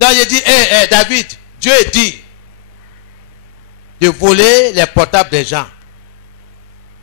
Donc je dis, David, Dieu dit de voler les portables des gens.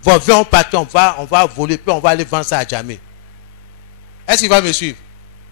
Bon, viens, on part, on va voler, puis on va aller vendre ça à jamais. Est-ce qu'il va me suivre?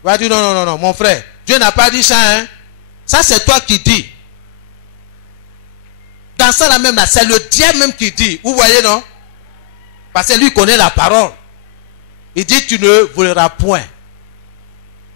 Il va dire, non, mon frère, Dieu n'a pas dit ça, hein. Ça, c'est toi qui dis. Dans ça, là même, là, c'est le diable même qui dit. Vous voyez, non? Parce que lui connaît la parole. Il dit, tu ne voleras point.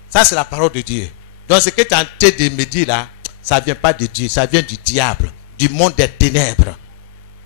Ça, c'est la parole de Dieu. Donc, ce que tu es en train de me dire là, ça ne vient pas de Dieu, ça vient du diable, du monde des ténèbres.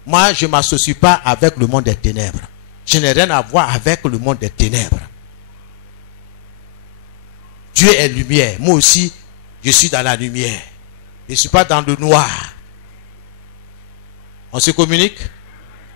Moi, je ne m'associe pas avec le monde des ténèbres. Je n'ai rien à voir avec le monde des ténèbres. Dieu est lumière. Moi aussi, je suis dans la lumière. Je ne suis pas dans le noir. On se communique?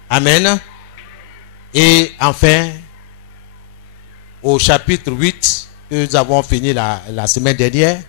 Amen. Et enfin, au chapitre 8, que nous avons fini la semaine dernière,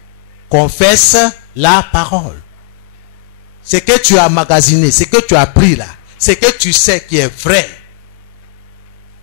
confesse la parole. Ce que tu as emmagasiné, ce que tu as pris là, ce que tu sais qui est vrai,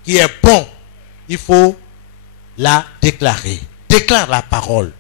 qui est bon, il faut la déclarer. Déclare la parole.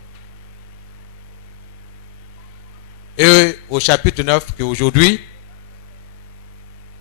Et au chapitre 9, qu'aujourd'hui,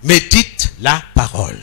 médite la parole.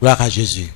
Gloire à Jésus.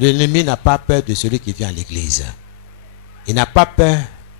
L'ennemi n'a pas peur de celui qui vient à l'église. Il n'a pas peur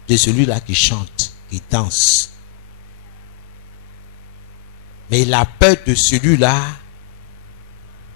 de celui-là qui chante, qui danse. Mais il a peur de celui-là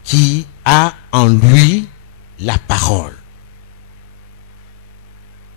qui a en lui la parole.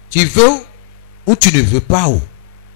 Tu veux ou tu ne veux pas,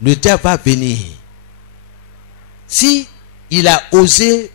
le diable va venir. Si il a osé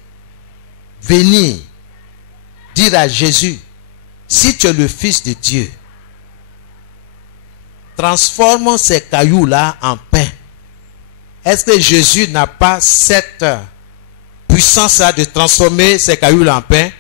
venir dire à Jésus, si tu es le Fils de Dieu, transforme ces cailloux-là en pain. Est-ce que Jésus n'a pas cette puissance-là de transformer ces cailloux-là en pain?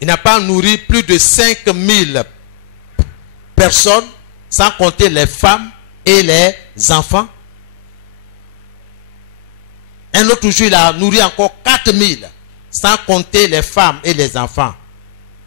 Il n'a pas nourri plus de 5000 personnes, sans compter les femmes et les enfants. Un autre jour, il a nourri encore 4000, sans compter les femmes et les enfants.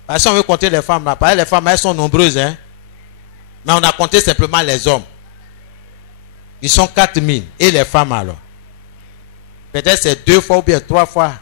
Parce que si on veut compter les femmes, là, les femmes, elles sont nombreuses, hein. Mais on a compté simplement les hommes. Ils sont 4000. Et les femmes alors? Peut-être c'est 2 fois ou bien 3 fois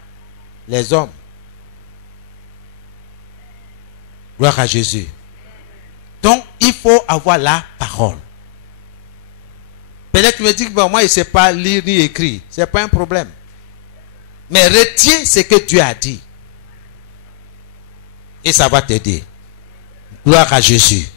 les hommes. Gloire à Jésus. Donc, il faut avoir la parole. Peut-être que tu me dis que bon, moi, je ne sais pas lire ni écrire. Ce n'est pas un problème. Mais retiens ce que Dieu a dit. Et ça va t'aider. Gloire à Jésus.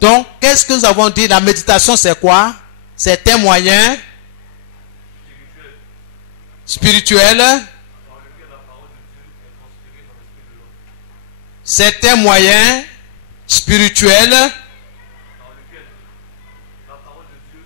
Donc, qu'est-ce que nous avons dit? La méditation, c'est quoi? C'est un moyen spirituel. C'est un moyen spirituel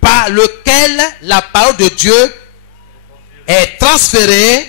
par lequel la parole de Dieu est transférée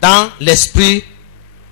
dans l'esprit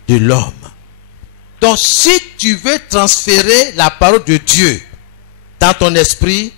de l'homme. Donc, si tu veux transférer la parole de Dieu dans ton esprit,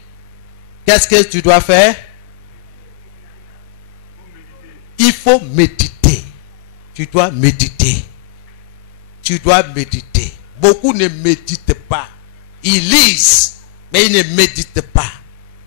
qu'est-ce que tu dois faire? Il faut méditer. Tu dois méditer. Tu dois méditer. Beaucoup ne méditent pas. Ils lisent, mais ils ne méditent pas.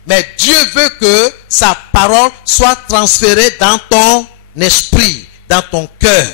Mais Dieu veut que sa parole soit transférée dans ton esprit, dans ton cœur,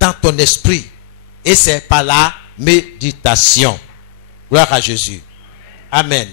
dans ton esprit. Et c'est par la méditation. Gloire à Jésus. Amen.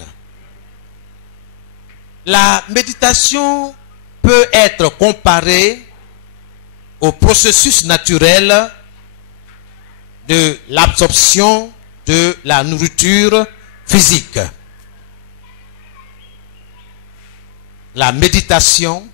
La méditation peut être comparée au processus naturel de l'absorption de la nourriture physique. La méditation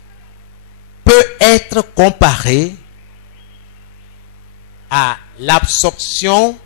peut être comparée à l'absorption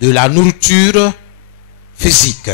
de la nourriture physique.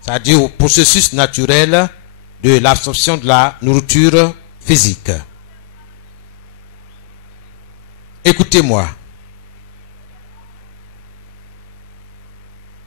C'est-à-dire au processus naturel de l'absorption de la nourriture physique. Écoutez-moi.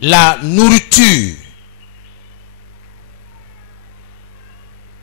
La nourriture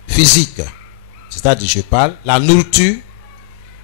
physique, c'est-à-dire je parle, la nourriture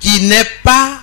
qui n'est pas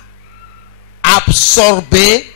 absorbée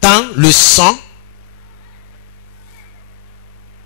dans le sang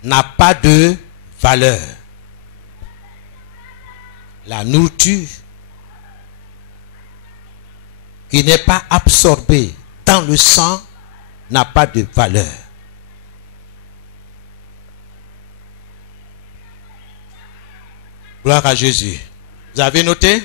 n'a pas de valeur. La nourriture qui n'est pas absorbée dans le sang n'a pas de valeur. Gloire à Jésus. Vous avez noté?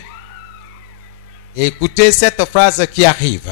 Écoutez cette phrase qui arrive.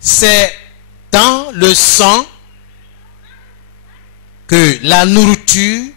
C'est dans le sang que la nourriture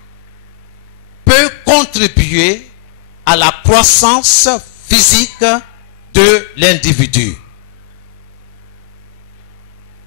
peut contribuer à la croissance physique de l'individu.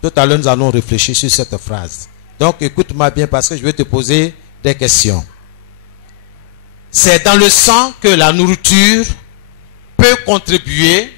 Tout à l'heure, nous allons réfléchir sur cette phrase. Donc, écoute-moi bien parce que je vais te poser des questions. C'est dans le sang que la nourriture peut contribuer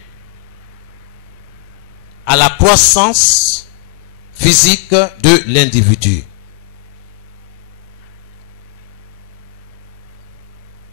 à la croissance physique de l'individu.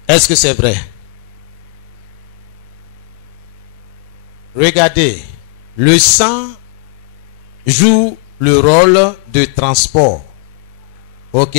Est-ce que c'est vrai? Regardez, le sang joue le rôle de transport. Ok?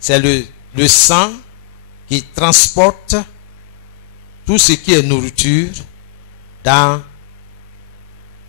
C'est le sang qui transporte tout ce qui est nourriture dans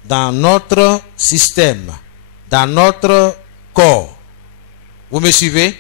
notre système, dans notre corps. Vous me suivez?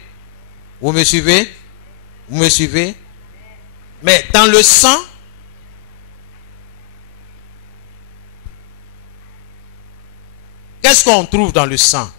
Vous me suivez? Vous me suivez? Mais dans le sang, qu'est-ce qu'on trouve dans le sang?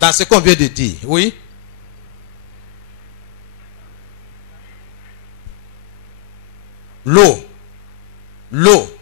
Dans ce qu'on vient de dire, oui? L'eau. L'eau.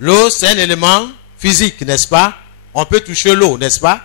L'eau, c'est un élément physique, n'est-ce pas? On peut toucher l'eau, n'est-ce pas?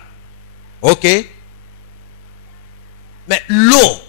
Ok. Mais l'eau,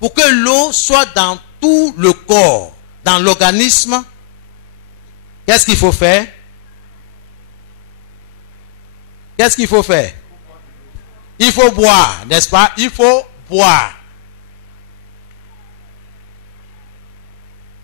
pour que l'eau soit dans tout le corps, dans l'organisme, qu'est-ce qu'il faut faire? Qu'est-ce qu'il faut faire? Il faut boire, n'est-ce pas? Il faut boire.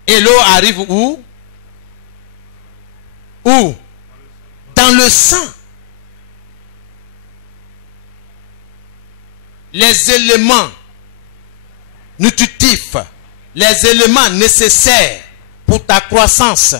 Et l'eau arrive où? Où? Dans le sang. Les éléments nutritifs, les éléments nécessaires pour ta croissance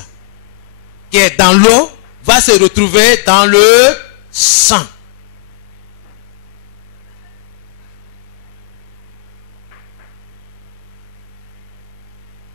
qui est dans l'eau va se retrouver dans le sang.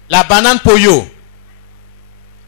La banane poyo.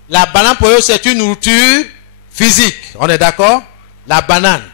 La banane poyo, c'est une nourriture physique. On est d'accord? La banane.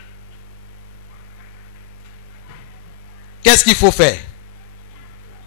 Qu'est-ce qu'il faut faire?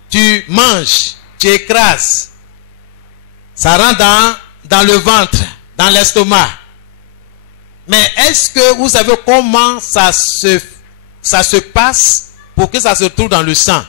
Tu manges, tu écrases. Ça rentre dans le ventre, dans l'estomac. Mais est-ce que vous savez comment ça se passe pour que ça se trouve dans le sang?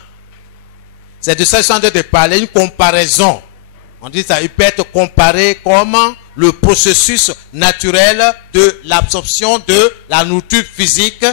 C'est de ça que je suis en train de parler, une comparaison. On dit ça, il peut être comparé comme le processus naturel de l'absorption de la nourriture physique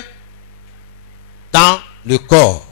dans le corps.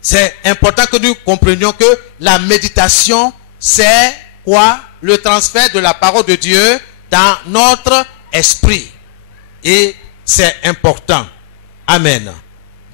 C'est important que nous comprenions que la méditation, c'est quoi? Le transfert de la parole de Dieu dans notre esprit. Et c'est important. Amen.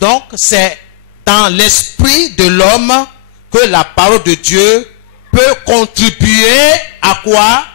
Donc, c'est dans l'esprit de l'homme que la parole de Dieu peut contribuer à quoi?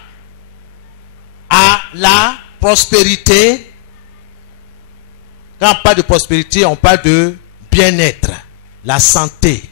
À la prospérité. Quand on parle de prospérité, on parle de bien-être, la santé.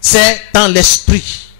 C'est dans l'esprit.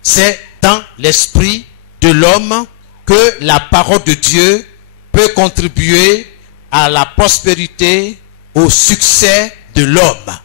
C'est dans l'esprit de l'homme que la parole de Dieu peut contribuer à la prospérité, au succès de l'homme.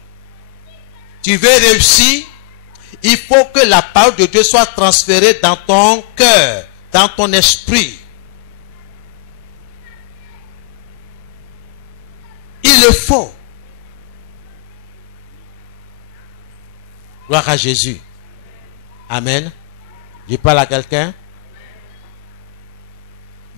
Tu veux réussir, il faut que la parole de Dieu soit transférée dans ton cœur, dans ton esprit. Il le faut. Gloire à Jésus. Amen. Je parle à quelqu'un.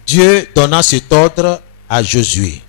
Dieu donna cet ordre à Josué.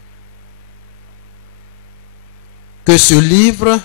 Que ce livre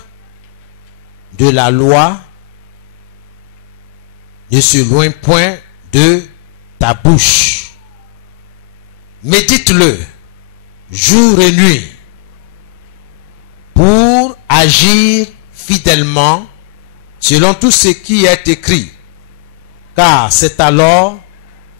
de la loi ne s'éloigne point de ta bouche. Médite-le jour et nuit pour agir fidèlement selon tout ce qui est écrit. Car c'est alors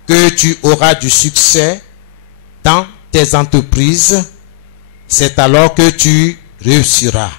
que tu auras du succès dans tes entreprises. C'est alors que tu réussiras.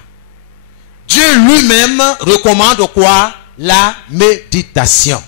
Dieu lui-même recommande quoi? La méditation.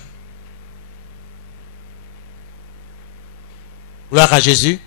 Gloire à Jésus.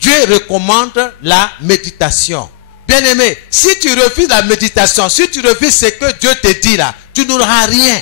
Dieu recommande la méditation. Bien-aimé, si tu refuses la méditation, si tu refuses ce que Dieu te dit là, tu n'auras rien.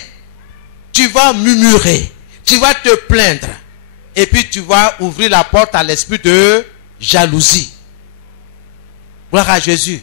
Tu vas murmurer, tu vas te plaindre. Et puis tu vas ouvrir la porte à l'esprit de jalousie. Gloire à Jésus.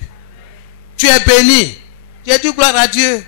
Tu es béni. Tu as dit gloire à Dieu.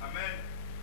Amen.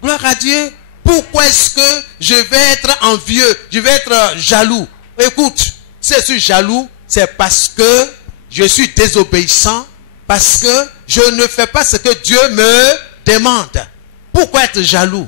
Gloire à Dieu. Pourquoi est-ce que je vais être envieux? Je vais être jaloux? Écoute, si je suis jaloux, c'est parce que je suis désobéissant, parce que je ne fais pas ce que Dieu me demande. Pourquoi être jaloux?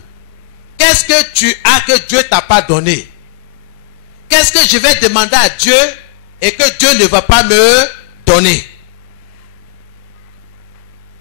Qu'est-ce que tu as que Dieu t'a pas donné? Qu'est-ce que je vais demander à Dieu et que Dieu ne va pas me donner?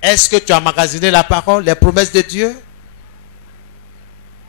Est-ce que tu as emmagasiné la parole, les promesses de Dieu?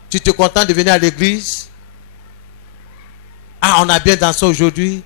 Tu te contentes de venir à l'église? Ah, on a bien dansé aujourd'hui.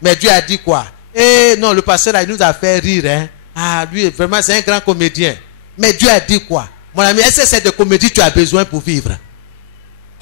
Mais Dieu a dit quoi? Eh non, le pasteur là, il nous a fait rire. Hein? Ah, lui, vraiment, c'est un grand comédien. Mais Dieu a dit quoi? Mon ami, est-ce que c'est de comédie que tu as besoin pour vivre?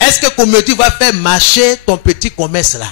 Est-ce que comédie va faire marcher ton petit commerce là?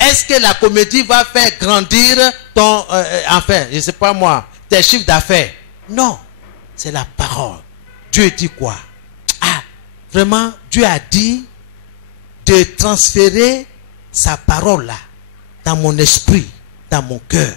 Est-ce que la comédie va faire grandir ton... enfin, je ne sais pas moi, tes chiffres d'affaires? Non, c'est la parole. Dieu dit quoi? Ah, vraiment, Dieu a dit de transférer sa parole là, dans mon esprit, dans mon cœur.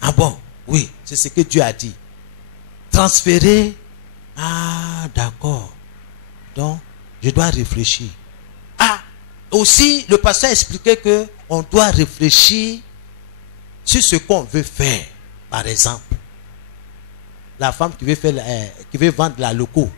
Ah bon? Oui, c'est ce que Dieu a dit. Transférer. Ah, d'accord. Donc, je dois réfléchir. Ah, aussi, le pasteur a expliqué qu'on doit réfléchir sur ce qu'on veut faire. Par exemple, la femme qui veut vendre la loco,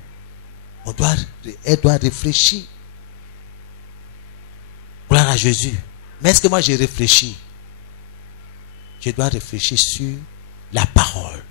elle doit réfléchir. Gloire à Jésus. Mais est-ce que moi j'ai réfléchi? Je dois réfléchir sur la parole.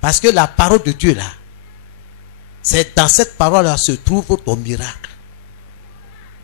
Parce que la parole de Dieu là, c'est dans cette parole-là se trouve ton miracle.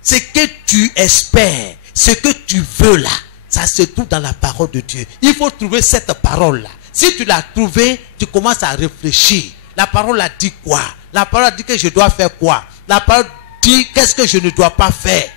Ce que tu espères, ce que tu veux là, ça se trouve dans la parole de Dieu. Il faut trouver cette parole-là. Si tu l'as trouvée, tu commences à réfléchir. La parole a dit quoi? La parole a dit que je dois faire quoi? La parole dit qu'est-ce que je ne dois pas faire.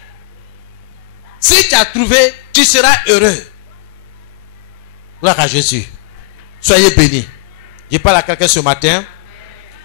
Si tu as trouvé, tu seras heureux. Gloire à Jésus. Soyez bénis. Je parle à quelqu'un ce matin.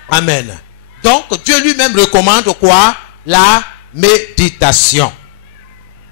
Amen. Donc, Dieu lui-même recommande quoi? La méditation.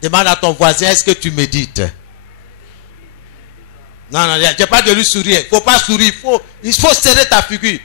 Demande à ton voisin, est-ce que tu médites? Non, non, il n'y a pas de lui sourire. Il ne faut pas sourire. Il faut serrer ta figure.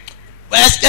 Est-ce que...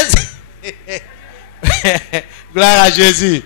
Gloire à Jésus.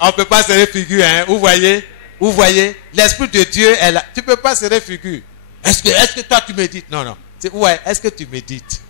On ne peut pas serrer figure. Hein? Vous voyez? Vous voyez? L'Esprit de Dieu est là. Tu ne peux pas serrer figure. Est-ce que toi tu médites? Non, non. Ouais, est-ce que tu médites?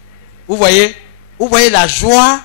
Vous voyez? Vous voyez la joie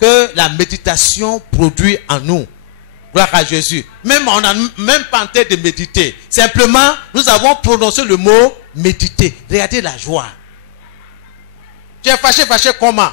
que la méditation produit en nous. Gloire à Jésus. Même on n'a même pas tenté de méditer. Simplement, nous avons prononcé le mot méditer. Regardez la joie. Tu es fâché comment?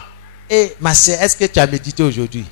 Eh, ma sœur, est-ce que tu as médité aujourd'hui?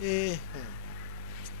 Tu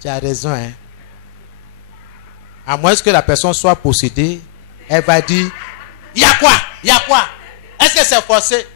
as raison, hein? À moins que la personne soit possédée, elle va dire, il y a quoi? Il y a quoi? Est-ce que c'est forcé?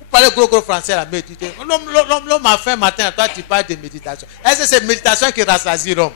Vous parlez gros français à méditer. L'homme a fait un matin, toi tu parles de méditation. Est-ce que c'est méditation qui rassasie l'homme?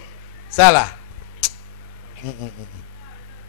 Ça là.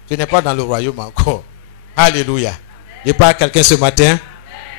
Tu n'es pas dans le royaume encore. Alléluia. Je parle à quelqu'un ce matin.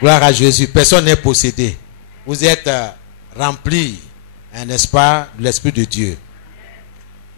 Gloire à Jésus. Personne n'est possédé. Vous êtes remplis, n'est-ce pas, de l'Esprit de Dieu.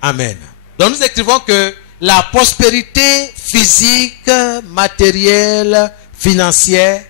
Amen. Donc nous écrivons que la prospérité physique, matérielle, financière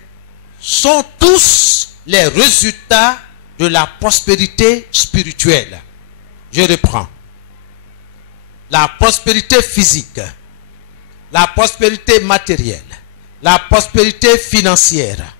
sont tous les résultats de la prospérité spirituelle. Je reprends. La prospérité physique, la prospérité matérielle, la prospérité financière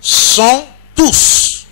sont tous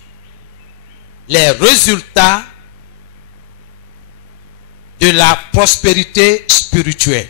les résultats de la prospérité spirituelle.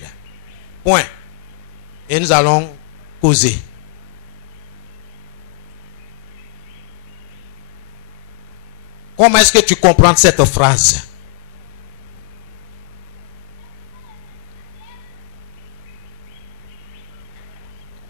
Point. Et nous allons causer. Comment est-ce que tu comprends cette phrase?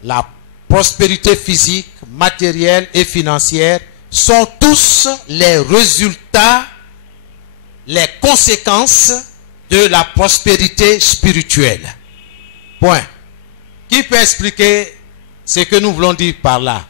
La prospérité physique, matérielle et financière sont tous les résultats, les conséquences de la prospérité spirituelle. Point. Qui peut expliquer ce que nous voulons dire par là?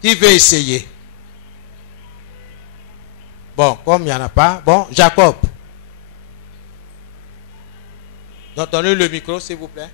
Qui veut essayer? Bon, comme il n'y en a pas. Bon, Jacob. Donnez le micro, s'il vous plaît.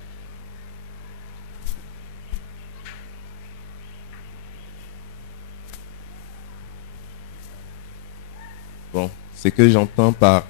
Bon, ce que j'entends par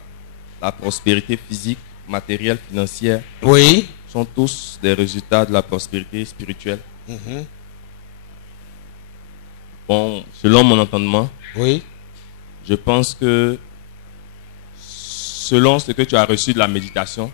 la prospérité physique, matérielle, financière, oui, sont tous des résultats de la prospérité spirituelle. Bon, selon mon entendement, oui, je pense que selon ce que tu as reçu de la méditation,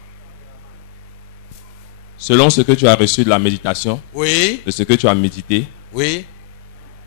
oui, de ce que tu as médité, oui,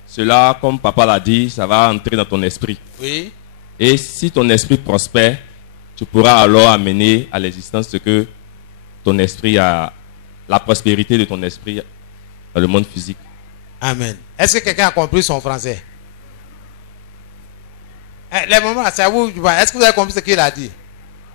cela, comme papa l'a dit, ça va entrer dans ton esprit. oui. Et si ton esprit prospère, tu pourras alors amener à l'existence ce que ton esprit a, la prospérité de ton esprit dans le monde physique. Amen. Est-ce que quelqu'un a compris son français? Les moments, c'est à vous. Est-ce que vous avez compris ce qu'il a dit?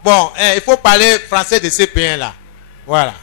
Bon, il faut parler français de ces pays là. Voilà.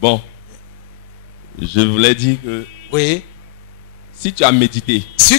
Bon, je voulais dire que oui, si tu as médité, ce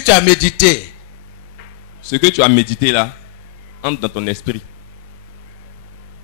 que tu as médité là entre dans ton esprit.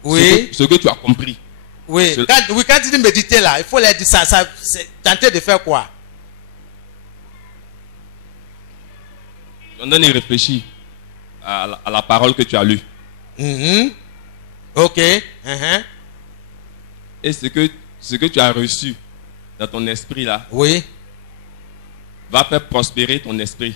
Oui. Ce que tu as compris. Oui. Quand tu dis méditer là, il faut leur dire ça c'est tenter de faire quoi? On donne et réfléchir à la parole que tu as lue. Mhm. Ok. Mhm. Et ce que tu as reçu dans ton esprit là, Oui. va faire prospérer ton esprit.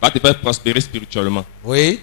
Va te faire prospérer spirituellement. Oui.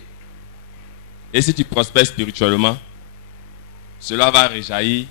Et si tu prospères spirituellement, cela va réjaillir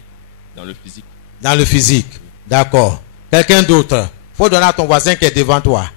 dans le physique. Dans le physique. D'accord. Quelqu'un d'autre. Faut donner à ton voisin qui est devant toi.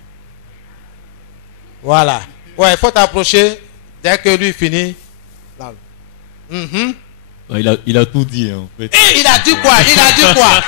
Voilà. Ouais, il faut t'approcher dès que lui finit. Mhm. Il a tout dit, en fait. Et il a dit quoi? Il a dit quoi?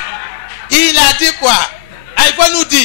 Il a dit quoi? Ah, il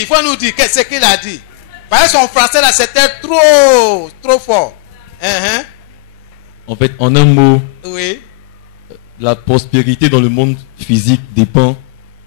faut nous dire qu'est-ce qu'il a dit. Parce que son français là c'était trop fort. Uh-huh. En fait, en un mot, Oui. la prospérité dans le monde physique dépend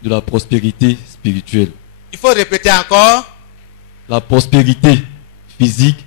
de la prospérité spirituelle. Il faut répéter encore. La prospérité physique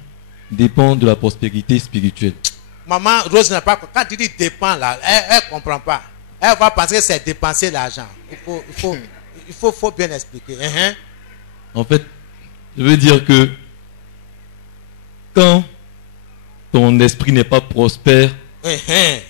dépend de la prospérité spirituelle. Maman Rose n'a pas. Quand tu dis dépend là, elle ne comprend pas. Elle va penser que c'est dépenser l'argent. Il faut bien expliquer. Uh-huh. En fait, je veux dire que quand ton esprit n'est pas prospère, Uh-huh.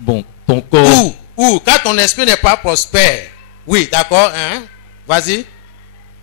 bon, ton corps, Ou quand ton esprit n'est pas prospère. Oui, d'accord. Hein? Vas-y.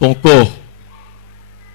ton corps,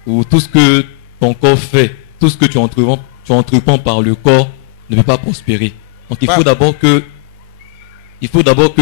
ou tout ce que ton corps fait, tout ce que tu entreprends par le corps ne peut pas prospérer. Donc il faut d'abord que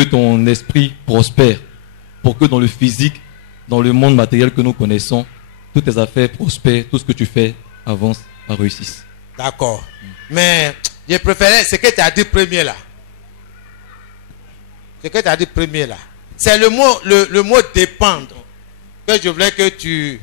ton esprit prospère pour que dans le physique, dans le monde matériel que nous connaissons, toutes tes affaires prospèrent, tout ce que tu fais avance, réussisse. D'accord. Mais je préférais ce que tu as dit premier là. Ce que tu as dit premier là. C'est le mot dépendre que je voulais que tu...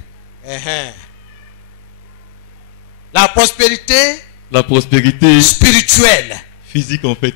La prospérité spirituelle. Physique en fait.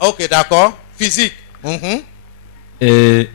Ok, d'accord. Physique. Mhm. Et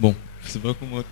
bon, je sais pas comment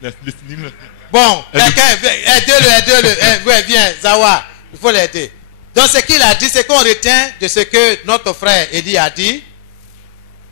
le cinéma. Bon, quelqu'un, aide-le. Ouais, viens, Zawa, il faut l'aider. Donc ce qu'il a dit, c'est qu'on retient de ce que notre frère Elie a dit.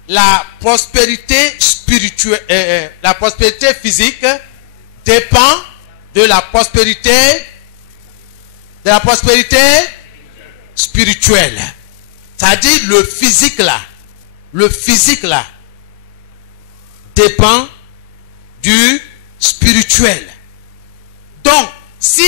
La prospérité spirituelle, la prospérité physique dépend de la prospérité spirituelle. C'est-à-dire le physique là dépend du spirituel. Donc, si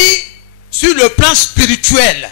sur le plan spirituel,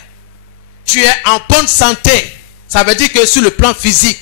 tu es en bonne santé, ça veut dire que sur le plan physique,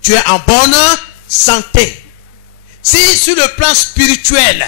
tu es en bonne santé. Si sur le plan spirituel,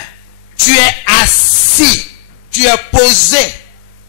tu es assis, tu es posé,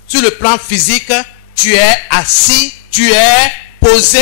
sur le plan physique, tu es assis, tu es posé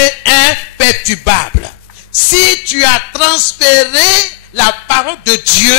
imperturbable. Si tu as transféré la parole de Dieu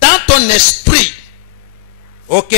dans ton esprit, ok,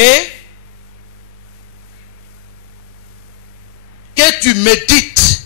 que tu médites,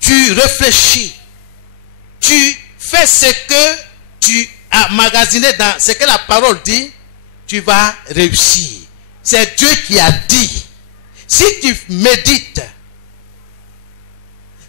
tu réfléchis, tu fais ce que tu as magasiné dans ce que la parole dit, tu vas réussir. C'est Dieu qui a dit. Si tu médites,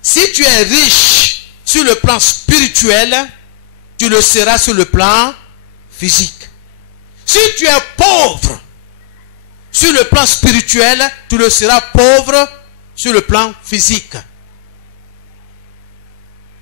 si tu es riche sur le plan spirituel, tu le seras sur le plan physique. Si tu es pauvre sur le plan spirituel, tu le seras pauvre sur le plan physique.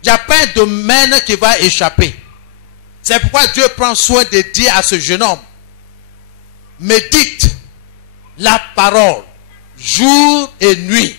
Il n'y a pas un domaine qui va échapper. C'est pourquoi Dieu prend soin de dire à ce jeune homme, médite la parole jour et nuit.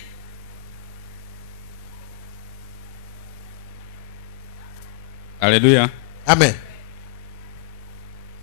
Alléluia. Amen.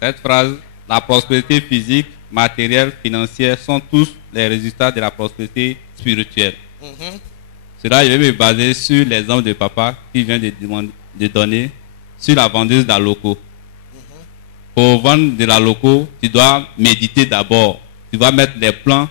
Cette phrase, la prospérité physique, matérielle, financière sont tous les résultats de la prospérité spirituelle. Cela, je vais me baser sur l'exemple de papa qui vient de donner sur la vendeuse d'Aloco. Pour vendre de l'Aloco, tu dois méditer d'abord. Tu vas mettre les plans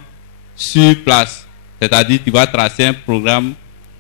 sur place. C'est-à-dire, tu vas tracer un programme.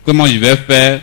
Comment je vais faire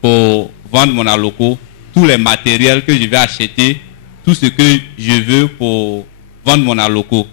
pour vendre mon Aloco, tous les matériels que je vais acheter, tout ce que je veux pour vendre mon Aloco.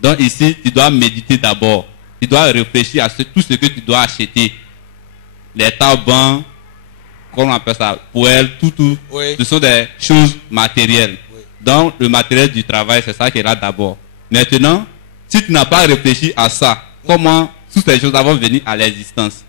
Donc ici, tu dois méditer d'abord. Tu dois réfléchir à tout ce que tu dois acheter. Les tabans, comment on appelle ça, poêles, tout. Oui. Ce sont des choses matérielles. Oui. Donc le matériel du travail, c'est ça qui est là d'abord. Maintenant, si tu n'as pas réfléchi à ça, comment toutes ces choses vont venir à l'existence.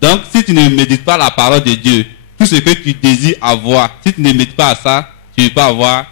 Donc, si tu ne médites pas la parole de Dieu, tout ce que tu désires avoir, si tu ne médites pas à ça, tu ne peux pas avoir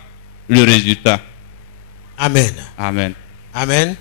le résultat. Amen. Amen. Amen.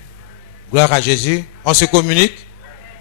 Gloire à Jésus. On se communique.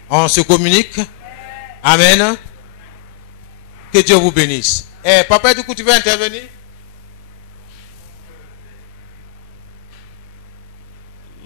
On se communique. Amen. Que Dieu vous bénisse. Eh, papa, du coup, tu veux intervenir?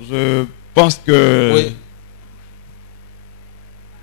Je pense que Oui.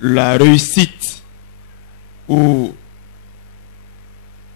la réussite ou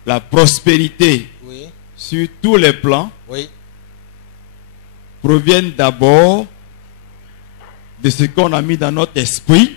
la prospérité Oui. sur tous les plans Oui. proviennent d'abord de ce qu'on a mis dans notre esprit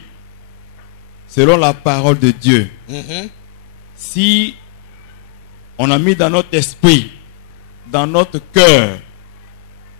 selon la parole de Dieu. Mhm. Si on a mis dans notre esprit, dans notre cœur,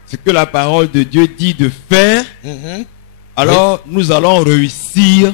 ce que la parole de Dieu dit de faire, Mhm. alors nous allons réussir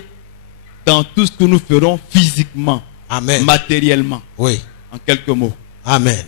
dans tout ce que nous ferons physiquement, Amen. matériellement, Oui. en quelques mots. Amen.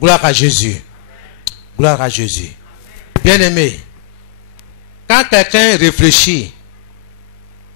Gloire à Jésus. Gloire à Jésus. Bien-aimé, quand quelqu'un réfléchit,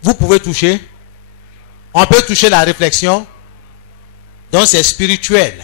vous pouvez toucher. On peut toucher la réflexion. Donc c'est spirituel.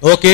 Ok?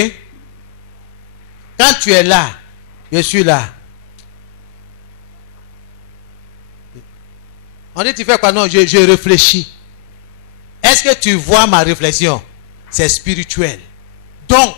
Quand tu es là, je suis là. On dit tu fais quoi? Non, je réfléchis. Est-ce que tu vois ma réflexion? C'est spirituel. Donc,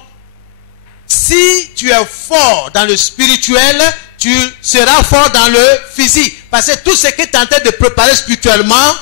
si tu es fort dans le spirituel, tu seras fort dans le physique. Parce que tout ce que tu es en train de préparer spirituellement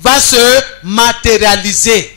va se matérialiser.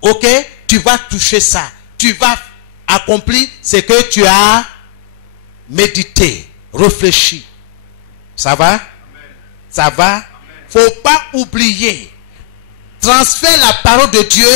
Ok? Tu vas toucher ça. Tu vas accomplir ce que tu as médité, réfléchi. Ça va? Ça va? Faut pas oublier. Transfère la parole de Dieu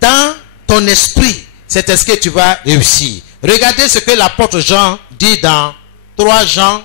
dans ton esprit. C'est ce que tu vas réussir. Regardez ce que l'apôtre Jean dit dans 3 Jean,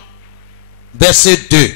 verset 2.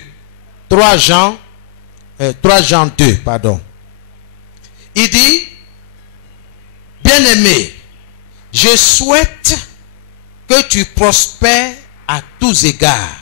3 Jean 2, pardon. Il dit, bien-aimé, je souhaite que tu prospères à tous égards.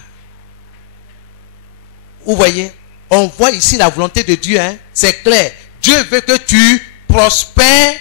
Vous voyez, on voit ici la volonté de Dieu, hein? C'est clair. Dieu veut que tu prospères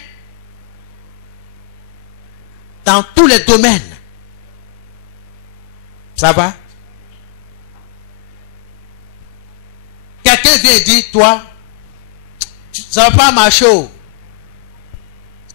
dans tous les domaines. Ça va? Quelqu'un vient et dit, toi, ça ne va pas marcher.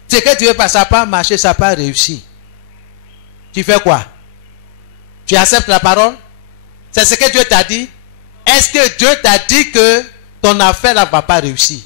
Ce que tu veux pas, ça ne va pas marcher, ça ne va pas réussir. Tu fais quoi? Tu acceptes la parole? C'est ce que Dieu t'a dit? Est-ce que Dieu t'a dit que ton affaire ne va pas réussir?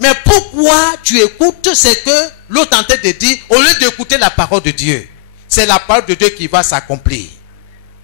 Mais pourquoi tu écoutes ce que l'autre en train de dire au lieu d'écouter la parole de Dieu? C'est la parole de Dieu qui va s'accomplir.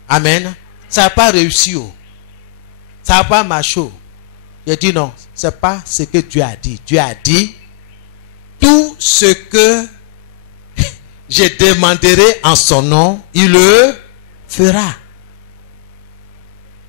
Amen. Ça ne va pas réussir. Ça ne va pas marcher. Il dit non, ce n'est pas ce que Dieu a dit. Dieu a dit, tout ce que je demanderai en son nom, il le fera.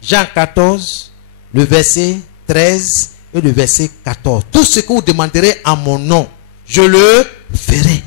Jean 14, le verset 13 et le verset 14. Tout ce que vous demanderez en mon nom, je le ferai.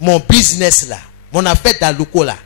Mon business là, mon affaire dans le loco là,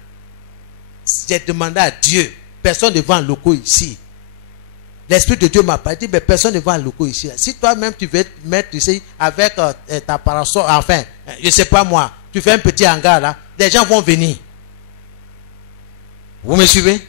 j'ai demandé à Dieu. Personne ne va en loco ici. L'Esprit de Dieu m'a pas dit, mais personne ne va en loco ici. Si toi-même tu veux te mettre ici avec ta parasol, enfin, je ne sais pas moi, tu fais un petit hangar là, les gens vont venir. Vous me suivez?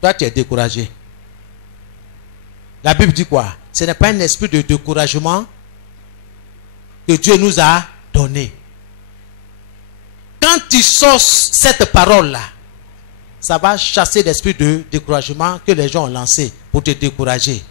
Toi, tu es découragé. La Bible dit quoi? Ce n'est pas un esprit de découragement que Dieu nous a donné. Quand tu sors cette parole-là, ça va chasser l'esprit de découragement que les gens ont lancé pour te décourager.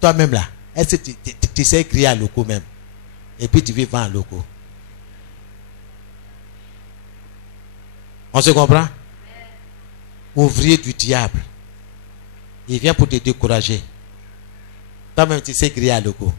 Toi-même là, est-ce que tu sais crier à loco même? Et puis tu vis en loco. On se comprend? Ouvrier du diable. Il vient pour te décourager. Toi-même, tu sais crier à loco.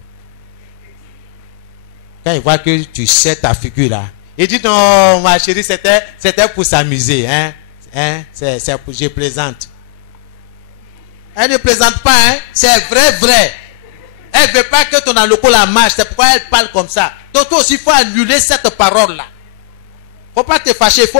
Quand il voit que tu sais ta figure là, il dit non, ma chérie, c'était pour s'amuser. Hein? C'est pour, je plaisante. Elle ne plaisante pas, hein? C'est vrai. Elle ne veut pas que ton aloco la marche. C'est pourquoi elle parle comme ça. Donc toi aussi, il faut annuler cette parole là. faut pas te fâcher, il faut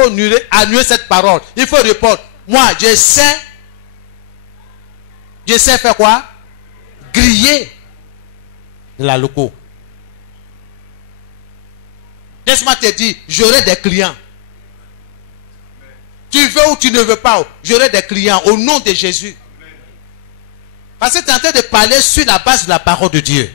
annuler cette parole. Il faut répondre. Moi, je sais faire quoi? Griller de la loco. Laisse-moi te dire, j'aurai des clients. Tu veux ou tu ne veux pas, j'aurai des clients au nom de Jésus. Parce que tu es en train de parler sur la base de la parole de Dieu.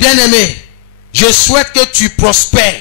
Bien-aimé, je souhaite que tu prospères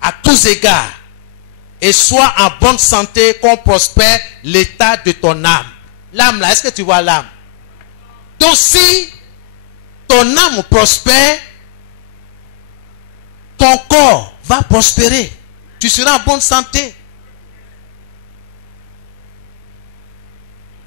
à tous égards et sois en bonne santé, qu'on prospère l'état de ton âme. L'âme là, est-ce que tu vois l'âme? Donc si ton âme prospère, ton corps va prospérer. Tu seras en bonne santé.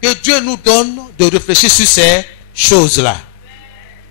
Que Dieu nous donne de réfléchir sur ces choses-là.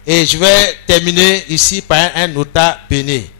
Et je vais terminer ici par un nota béni.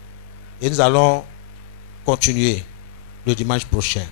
Et nous allons continuer le dimanche prochain.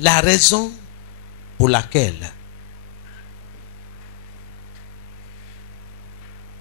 La raison pour laquelle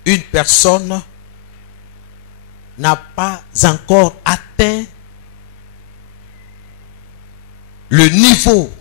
une personne n'a pas encore atteint le niveau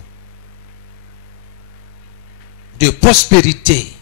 de prospérité.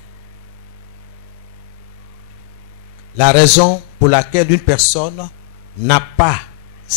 La raison pour laquelle une personne n'a pas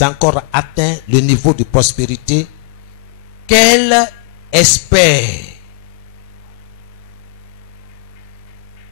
encore atteint le niveau de prospérité qu'elle espère.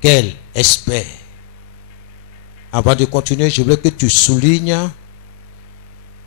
Qu'elle espère. Avant de continuer, je veux que tu soulignes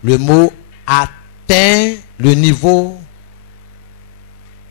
le mot atteint le niveau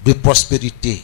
de prospérité.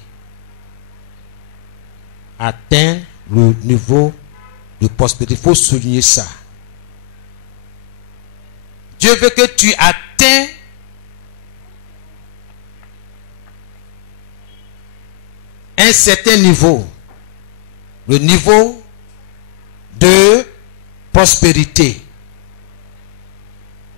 Atteint le niveau de prospérité. Il faut souligner ça. Dieu veut que tu atteins un certain niveau. Le niveau de prospérité.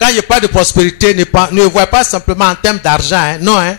Quand il n'y a pas de prospérité, ne vois pas simplement en termes d'argent. Hein, non. Hein.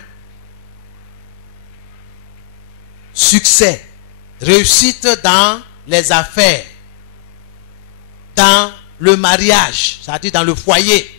Succès. Réussite dans les affaires. Dans le mariage. C'est-à-dire dans le foyer.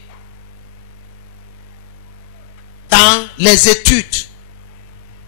Dans les études.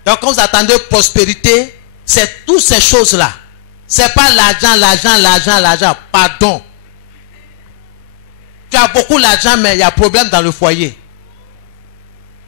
Donc quand vous attendez prospérité, c'est toutes ces choses-là. C'est pas l'argent. Pardon. Tu as beaucoup d'argent, mais il y a problème dans le foyer.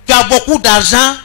Tu as beaucoup d'argent,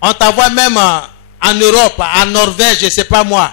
on t'envoie même en Europe, en Norvège, je ne sais pas moi.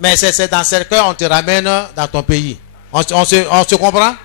Mais c'est dans ce cas, on te ramène dans ton pays. On se comprend?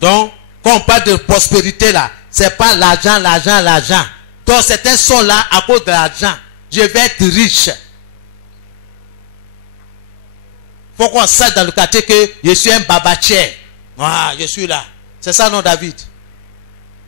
Donc, quand on parle de prospérité là, c'est pas l'argent. Donc certains sont là à cause de l'argent. Je vais être riche. Il faut qu'on sache dans le quartier que je suis un babatier. Ah, je suis là. C'est ça, non, David?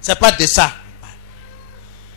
C'est pas de ça.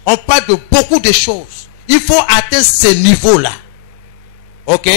On parle de beaucoup de choses. Il faut atteindre ce niveau-là. Ok?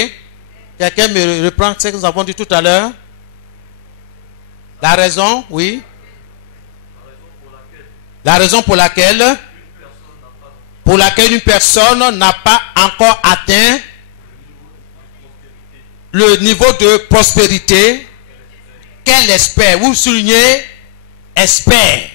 Quelqu'un me reprend ce que nous avons dit tout à l'heure? La raison, oui. La raison pour laquelle une personne n'a pas encore atteint le niveau de prospérité qu'elle espère. Vous soulignez espère.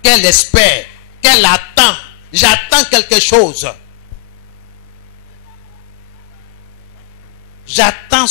Qu'elle espère. Qu'elle attend. J'attends quelque chose. J'attends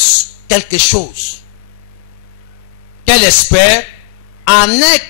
quelque chose. Qu'elle espère en est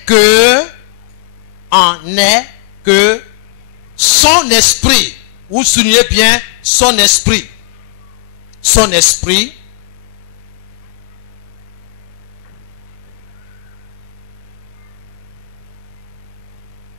que son esprit. Vous soulignez bien son esprit. Son esprit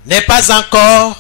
n'est pas encore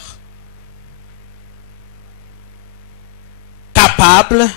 capable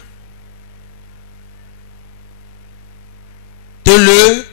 de le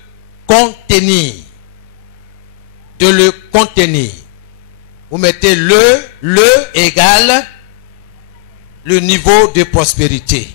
contenir. De le contenir. Vous mettez le égale le niveau de prospérité.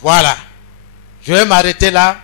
Voilà. Je vais m'arrêter là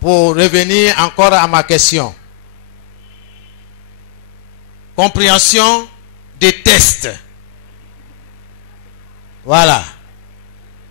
pour revenir encore à ma question. Compréhension des tests. Voilà.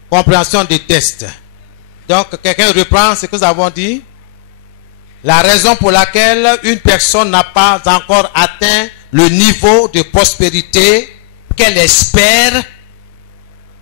Compréhension des tests. Donc, quelqu'un reprend ce que nous avons dit. La raison pour laquelle une personne n'a pas encore atteint le niveau de prospérité qu'elle espère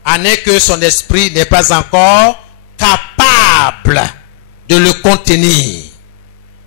en est que son esprit n'est pas encore capable de le contenir.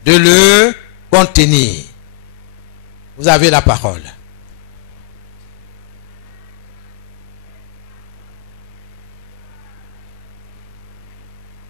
De le contenir. Vous avez la parole.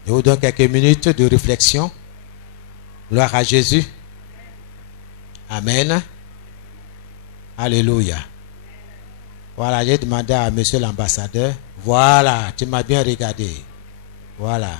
Je vous donne quelques minutes de réflexion. Gloire à Jésus. Amen. Alléluia. Voilà, j'ai demandé à monsieur l'ambassadeur. Voilà, tu m'as bien regardé. Voilà.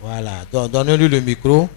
Voilà. Donnez-lui le micro.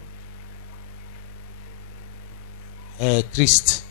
Christ.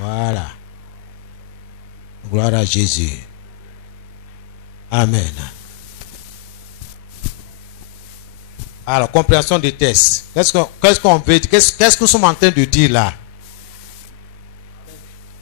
Voilà. Gloire à Jésus. Amen. Alors, compréhension des textes. Qu'est-ce qu'on veut dire? Qu'est-ce que nous sommes en train de dire là?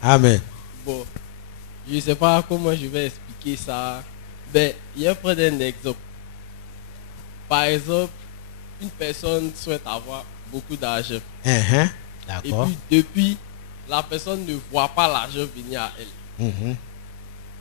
Amen. Bon, je ne sais pas comment je vais expliquer ça. Mais il y a prendre un exemple. Par exemple, une personne souhaite avoir beaucoup d'argent. D'accord. Et puis, depuis, la personne ne voit pas l'argent venir à elle.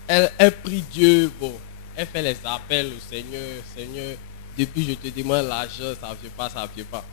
Elle prie Dieu, bon, elle fait les appels au Seigneur. Seigneur, depuis je te demande l'argent, ça ne vient pas, ça ne vient pas.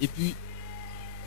Et puis,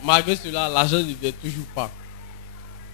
malgré cela, l'argent ne vient toujours pas.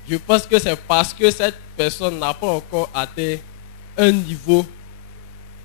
Je pense que c'est parce que cette personne n'a pas encore atteint un niveau,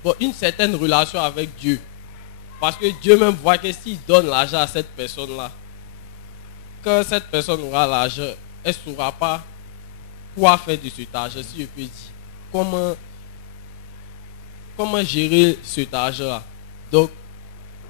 bon, une certaine relation avec Dieu. Parce que Dieu même voit que s'il donne l'argent à cette personne-là, quand cette personne aura l'argent, elle ne saura pas quoi faire de cet argent, si je peux dire. Comment gérer cet argent-là. Donc,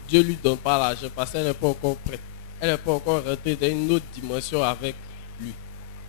Dieu ne lui donne pas l'argent parce qu'elle n'est pas encore prête. Elle n'est pas encore rentrée dans une autre dimension avec lui.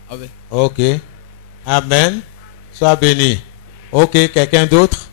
Amen. Ok. Amen. Sois béni. Ok, quelqu'un d'autre?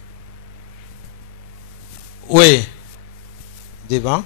Oui. Devant.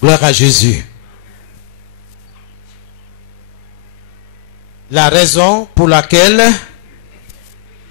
Gloire à Jésus. La raison pour laquelle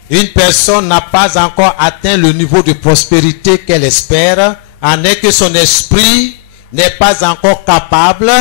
une personne n'a pas encore atteint le niveau de prospérité qu'elle espère en est que son esprit n'est pas encore capable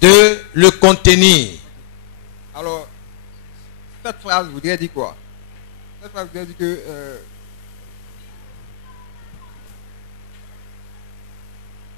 de le contenir. Alors, cette phrase voudrait dire quoi? Cette phrase voudrait dire que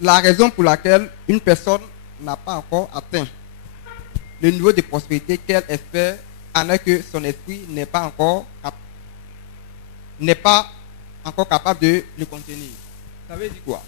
la raison pour laquelle une personne n'a pas encore atteint le niveau de prospérité qu'elle espère en est que son esprit n'est pas encore capable de le contenir. Ça veut dire quoi?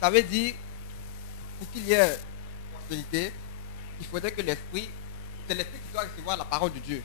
Ça veut dire, pour qu'il y ait prospérité, il faudrait que l'esprit, c'est l'esprit qui doit recevoir la parole de Dieu.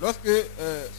Lorsque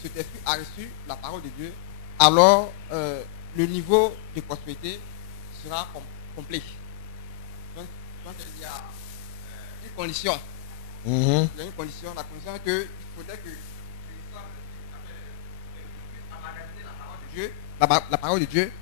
cet esprit a reçu la parole de Dieu, alors le niveau de prospérité sera complet. Donc il y a une condition. Il y a une condition, la condition est qu'il faudrait que la parole de Dieu,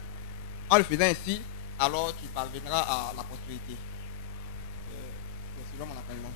en le faisant ainsi, alors tu parviendras à la prospérité. C'est selon mon enseignement.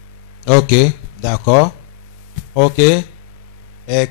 Ok, d'accord. Ok.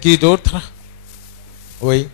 Qui d'autre? Oui.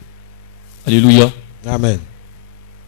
Alléluia. Amen.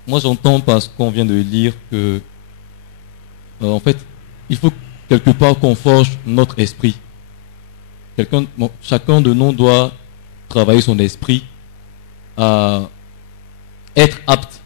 Moi, j'entends par ce qu'on vient de lire que, en fait, il faut quelque part qu'on forge notre esprit. Chacun de nous doit travailler son esprit à être apte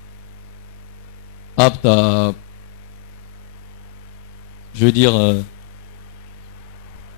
à, je veux dire,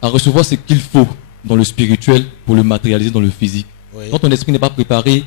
à recevoir ce qu'il faut dans le spirituel pour le matérialiser dans le physique. Oui. Quand ton esprit n'est pas préparé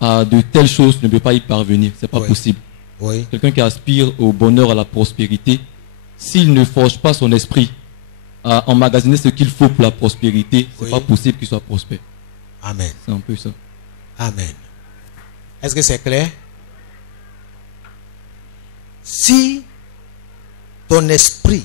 à de telles choses, ne peut pas y parvenir. C'est pas possible. Oui. Quelqu'un qui aspire au bonheur, à la prospérité, s'il ne forge pas son esprit à emmagasiner ce qu'il faut pour la prospérité, c'est pas possible qu'il soit prospère. Amen. C'est un peu ça. Amen. Est-ce que c'est clair? Si ton esprit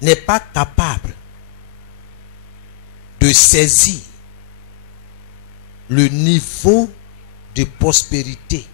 n'est pas capable de saisir le niveau de prospérité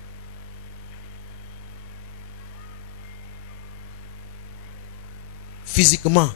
physiquement,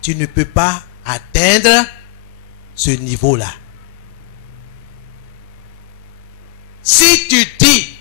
tu ne peux pas atteindre ce niveau-là. Si tu dis,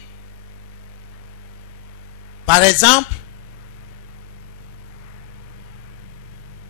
par exemple,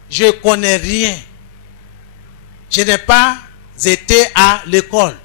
je connais rien, je n'ai pas été à l'école,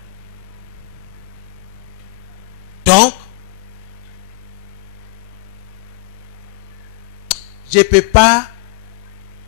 donc je ne peux pas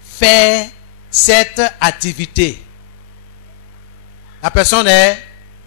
faire cette activité. La personne est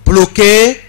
bloquée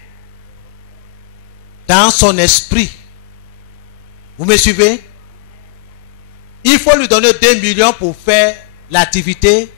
dans son esprit. Vous me suivez? Il faut lui donner 2 millions pour faire l'activité.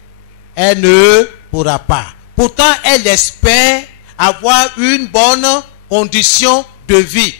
Elle ne pourra pas. Pourtant, elle espère avoir une bonne condition de vie.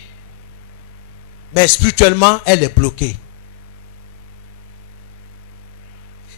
Mais spirituellement, elle est bloquée.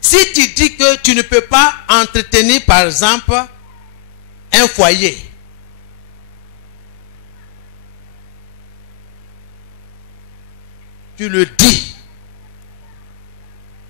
Si tu dis que tu ne peux pas entretenir, par exemple, un foyer, tu le dis,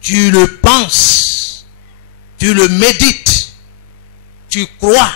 tu le penses, tu le médites, tu crois,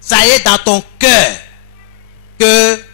ça y est dans ton cœur que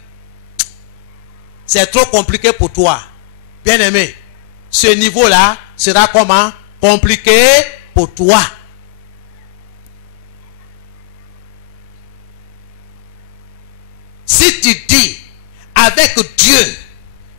c'est trop compliqué pour toi. Bien-aimé, ce niveau-là sera comment? Compliqué pour toi. Si tu dis, avec Dieu,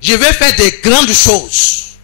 je vais faire des grandes choses.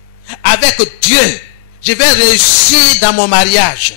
Avec Dieu, je vais réussir dans mon mariage.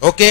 Ok?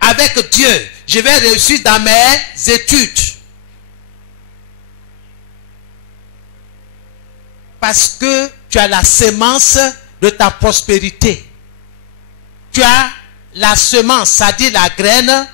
Avec Dieu, je vais réussir dans mes études. Parce que tu as la semence de ta prospérité. Tu as la semence, c'est-à-dire la graine,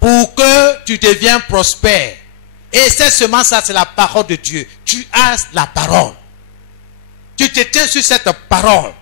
pour que tu deviennes prospère. Et cette semence-là, c'est la parole de Dieu. Tu as la parole. Tu te tiens sur cette parole.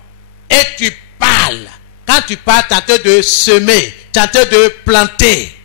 Et tu parles. Quand tu parles, tu es en train de semer. Tu es en train de planter.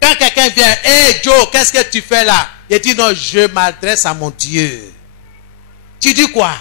Quand quelqu'un vient, hey Joe, qu'est-ce que tu fais là? Il dit non, je m'adresse à mon Dieu. Tu dis quoi?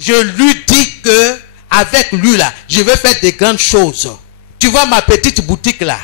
Je lui dis que avec lui là, je vais faire des grandes choses. Tu vois ma petite boutique là,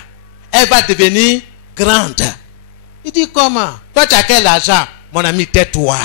elle va devenir grande. Il dit comment? Toi tu as quel argent? Mon ami, tais-toi.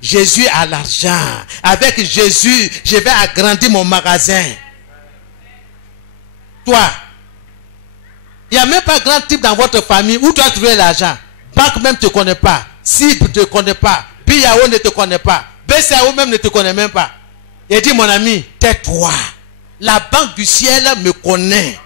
Jésus a l'argent. Avec Jésus, je vais agrandir mon magasin. Toi, il n'y a même pas grand type dans votre famille où tu as trouvé l'argent. Banque même ne te connaît pas. Cible ne te connaît pas. Biao ne te connaît pas. BCAO même ne te connaît même pas. Il dit, mon ami, tais-toi. La banque du ciel me connaît.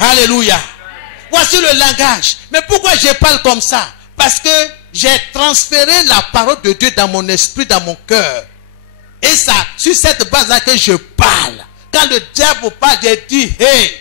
Amen. Alléluia. Voici le langage. Mais pourquoi je parle comme ça? Parce que j'ai transféré la parole de Dieu dans mon esprit, dans mon cœur. Et ça, sur cette base-là que je parle. Quand le diable parle, j'ai dit, hey,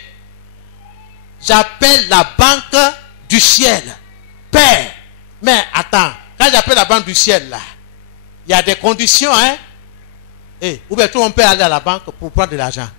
j'appelle la banque du ciel. Père. Mais attends, quand j'appelle la banque du ciel, là, il y a des conditions, hein? Hey, ou bien tout le monde peut aller à la banque pour prendre de l'argent.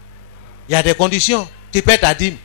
Il y a des conditions. Tu paies ta dîme.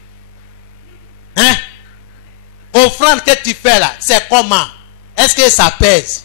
Hein? Offrande que tu fais là, c'est comment? Est-ce que ça pèse?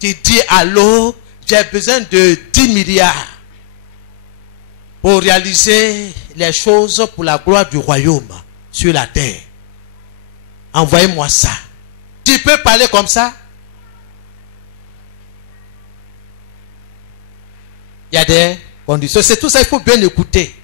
Tu dis, allô, j'ai besoin de 10 milliards pour réaliser les choses pour la gloire du royaume sur la terre. Envoyez-moi ça. Tu peux parler comme ça? Il y a des conditions. C'est tout ça, il faut bien écouter.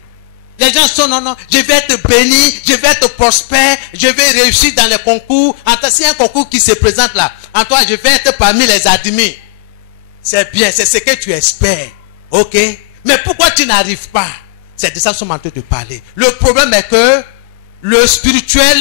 Les gens sont non, je vais être béni, je vais être prospère, je vais réussir dans les concours. S'il y a un concours qui se présente là, en toi, je vais être parmi les admis. C'est bien, c'est ce que tu espères. Ok? Mais pourquoi tu n'arrives pas? C'est de ça que nous sommes en train de parler. Le problème est que le spirituel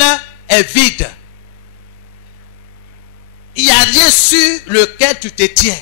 est vide. Il n'y a rien sur lequel tu te tiens.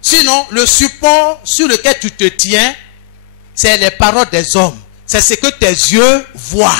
Sinon, le support sur lequel tu te tiens, c'est les paroles des hommes. C'est ce que tes yeux voient.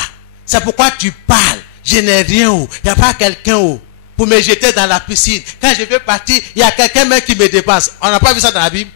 C'est pourquoi tu parles. Je n'ai rien. Il n'y a pas quelqu'un pour me jeter dans la piscine. Quand je vais partir, il y a quelqu'un même qui me dépasse. On n'a pas vu ça dans la Bible.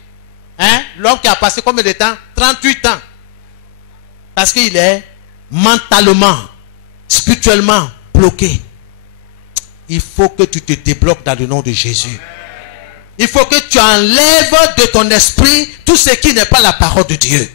Hein? L'homme qui a passé combien de temps? 38 ans. Parce qu'il est mentalement, spirituellement bloqué. Il faut que tu te débloques dans le nom de Jésus. Il faut que tu enlèves de ton esprit tout ce qui n'est pas la parole de Dieu.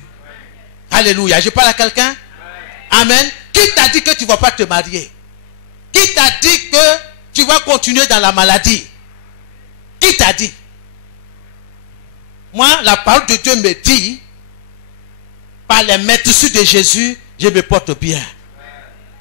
Alléluia. Je parle à quelqu'un? Amen. Qui t'a dit que tu ne vas pas te marier? Qui t'a dit que tu vas continuer dans la maladie? Qui t'a dit? Moi, la parole de Dieu me dit, par les maîtrises de Jésus, je me porte bien.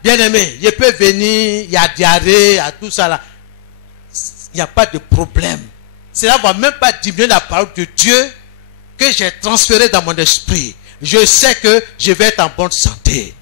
Bien-aimé, je peux venir, il y a diarrhée, il y a tout ça là. Il n'y a pas de problème. Cela ne va même pas diminuer la parole de Dieu que j'ai transférée dans mon esprit. Je sais que je vais être en bonne santé.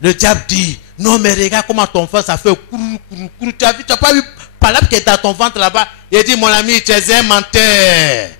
Le diable dit, non mais regarde comment ton ventre ça fait courou, courou, courou. Tu n'as pas vu par là qui est dans ton ventre là-bas. Il dit, mon ami, tu es un menteur.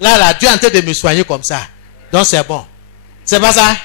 Là, Dieu est en train de me soigner comme ça. Donc c'est bon. C'est pas ça?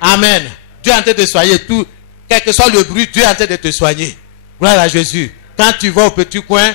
Amen. Dieu est en train de soigner tout. Quel que soit le bruit, Dieu est en train de te soigner. Gloire à Jésus. Quand tu vas au petit coin,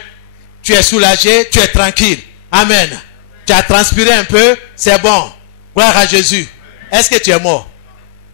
tu es soulagé, tu es tranquille. Amen. Tu as transpiré un peu, c'est bon. Gloire à Jésus. Est-ce que tu es mort?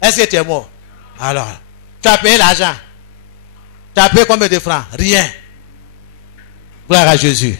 Est-ce que tu es mort? Alors, tu as payé l'argent. Tu as payé combien de francs? Rien. Gloire à Jésus.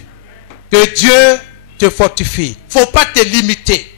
Que Dieu te fortifie. Il ne faut pas te limiter.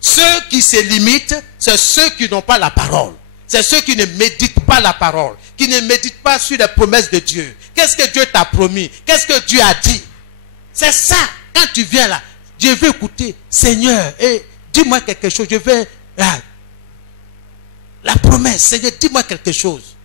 Ceux qui se limitent, c'est ceux qui n'ont pas la parole. C'est ceux qui ne méditent pas la parole. Qui ne méditent pas sur les promesses de Dieu. Qu'est-ce que Dieu t'a promis? Qu'est-ce que Dieu a dit? C'est ça. Quand tu viens là, je veux écouter. Seigneur, dis-moi quelque chose. Je veux... la promesse. Seigneur, dis-moi quelque chose.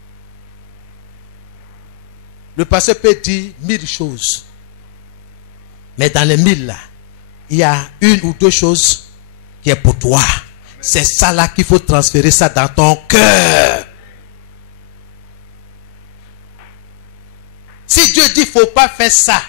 Le pasteur peut dire 1000 choses. Mais dans les 1000 là, il y a une ou deux choses qui est pour toi. C'est ça là qu'il faut transférer ça dans ton cœur. Si Dieu dit il ne faut pas faire ça,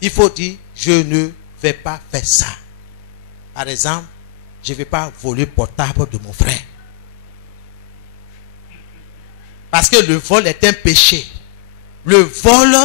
il faut dire je ne vais pas faire ça. Par exemple, je ne vais pas voler le portable de mon frère. Parce que le vol est un péché. Le vol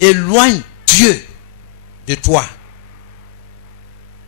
éloigne Dieu de toi.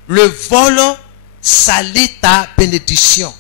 Le vol salit ta bénédiction.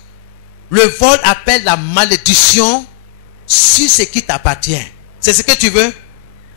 Le vol appelle la malédiction sur ce qui t'appartient. C'est ce que tu veux?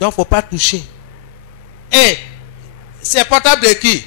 Donc, il ne faut pas toucher. Et c'est portable de qui?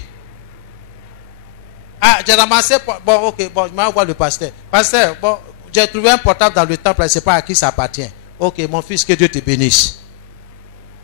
Ah, j'ai ramassé. Bon, ok, bon, je vais voir le pasteur. Pasteur, bon, j'ai trouvé un portable dans le temple, je ne sais pas à qui ça appartient. Ok, mon fils, que Dieu te bénisse.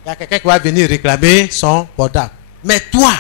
Il y a quelqu'un qui va venir réclamer son portable. Mais toi,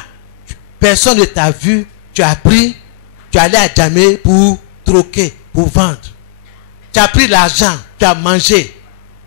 personne ne t'a vu, tu as pris, tu es allé à Djamé pour troquer, pour vendre. Tu as pris l'argent, tu as mangé.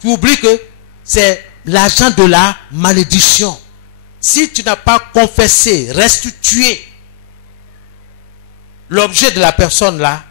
Tu oublies que c'est l'argent de la malédiction. Si tu n'as pas confessé, restitué l'objet de la personne là,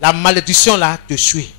la malédiction là te suit.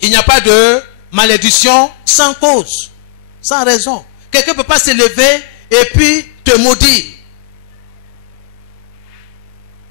Il n'y a pas de malédiction sans cause, sans raison. Quelqu'un ne peut pas se lever et puis te maudire.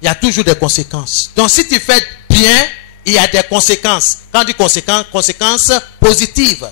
Il y a toujours des conséquences. Donc si tu fais bien, il y a des conséquences. Quand on dit conséquences, conséquences positives.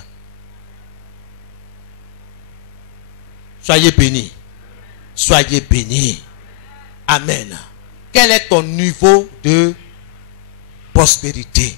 Soyez bénis. Soyez bénis. Amen. Quel est ton niveau de prospérité?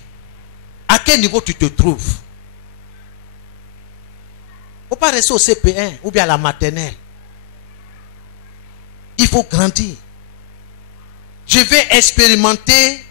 À quel niveau tu te trouves? Il ne faut pas rester au CP1 ou bien à la maternelle. Il faut grandir. Je vais expérimenter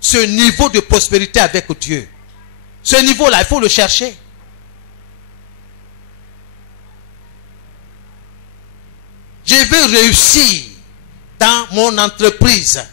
ce niveau de prospérité avec Dieu. Ce niveau-là, il faut le chercher. Je veux réussir dans mon entreprise,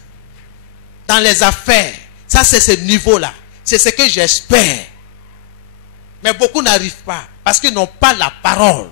dans les affaires. Ça, c'est ce niveau-là. C'est ce que j'espère. Mais beaucoup n'arrivent pas parce qu'ils n'ont pas la parole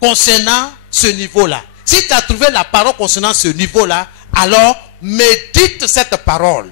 concernant ce niveau-là. Si tu as trouvé la parole concernant ce niveau-là, alors médite cette parole.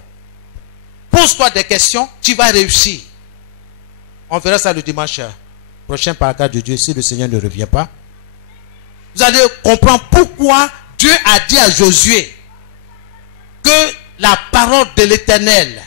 Pose-toi des questions, tu vas réussir. On verra ça le dimanche prochain par la grâce de Dieu, si le Seigneur ne revient pas. Vous allez comprendre pourquoi Dieu a dit à Josué que la parole de l'Éternel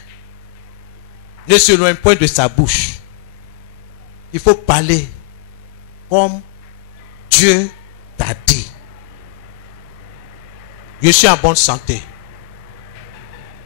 ne s'éloigne point de sa bouche. Il faut parler comme Dieu t'a dit. Je suis en bonne santé.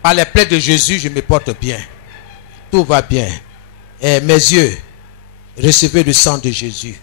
Par les plaies de Jésus, je me porte bien. Tout va bien. Et mes yeux, recevez le sang de Jésus.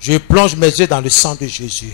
Je plonge mes yeux dans le sang de Jésus.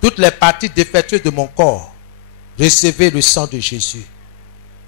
toutes les parties défectueuses de mon corps, recevez le sang de Jésus.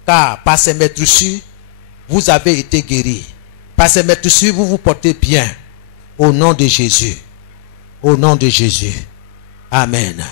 Car par ces meurtrissures, vous avez été guéris. Par ces meurtrissures, vous vous portez bien. Au nom de Jésus. Au nom de Jésus. Amen.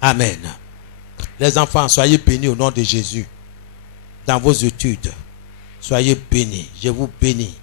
Amen. Les enfants, soyez bénis au nom de Jésus. Dans vos études, soyez bénis. Je vous bénis.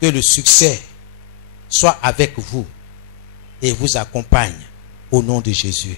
Que le succès soit avec vous et vous accompagne au nom de Jésus.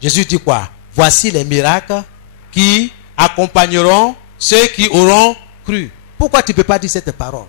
Jésus dit quoi? Voici les miracles qui accompagneront ceux qui auront cru. Pourquoi tu ne peux pas dire cette parole?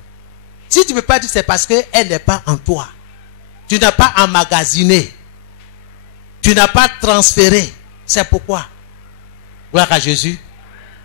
Si tu ne peux pas dire, c'est parce qu'elle n'est pas en toi. Tu n'as pas emmagasiné. Tu n'as pas transféré. C'est pourquoi. Gloire à Jésus.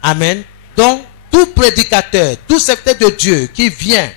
Amen. Donc, tout prédicateur, tout serviteur de Dieu qui vient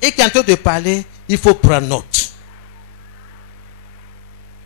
et qui est en train de parler, il faut prendre note.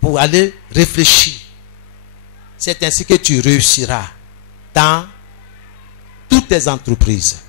Pour aller réfléchir. C'est ainsi que tu réussiras dans toutes tes entreprises.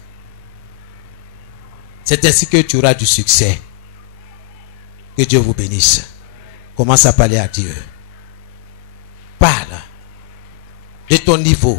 C'est ainsi que tu auras du succès. Que Dieu vous bénisse. Commence à parler à Dieu. Parle de ton niveau.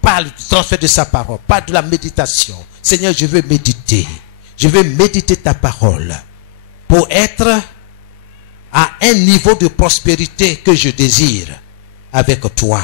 Parle du transfert de sa parole. Parle de la méditation. Seigneur, je veux méditer. Je veux méditer ta parole pour être à un niveau de prospérité que je désire avec toi.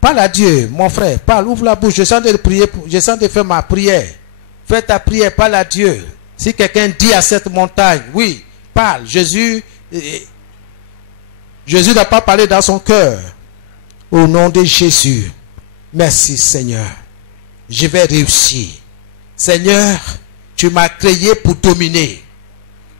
Parle à Dieu, mon frère. Parle, ouvre la bouche. Je sens de prier. Je sens de faire ma prière. Fais ta prière, parle à Dieu. Si quelqu'un dit à cette montagne, oui, parle. Jésus n'a pas parlé dans son cœur. Au nom de Jésus. Merci Seigneur. Je vais réussir. Seigneur, tu m'as créé pour dominer.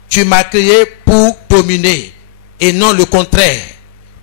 Tu m'as créé pour dominer. Et non le contraire.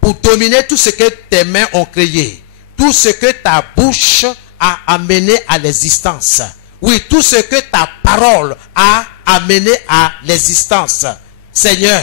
Pour dominer tout ce que tes mains ont créé. Tout ce que ta bouche a amené à l'existence. Oui, tout ce que ta parole a amené à l'existence. Seigneur,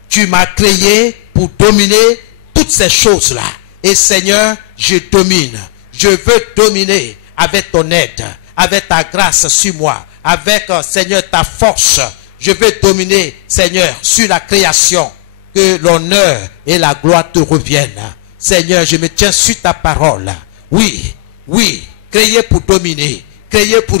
tu m'as créé pour dominer toutes ces choses-là. Et Seigneur, je domine. Je veux dominer avec ton aide, avec ta grâce sur moi, avec, Seigneur, ta force. Je veux dominer, Seigneur, sur la création. Que l'honneur et la gloire te reviennent. Seigneur, je me tiens sur ta parole. Oui, oui, créé pour dominer, créé pour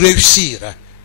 réussir,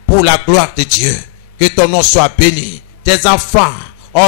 pour la gloire de Dieu. Que ton nom soit béni. Tes enfants,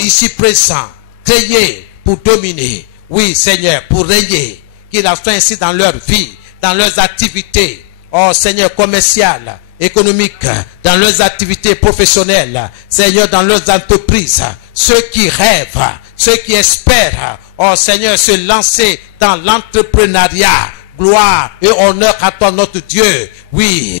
ici présents, créés pour dominer. Oui, Seigneur, pour régner. Qu'il en soit ainsi dans leur vie, dans leurs activités. Oh, Seigneur, commerciales, économiques, dans leurs activités professionnelles. Seigneur, dans leurs entreprises. Ceux qui rêvent, ceux qui espèrent, oh Seigneur, se lancer dans l'entrepreneuriat. Gloire et honneur à toi, notre Dieu. Oui,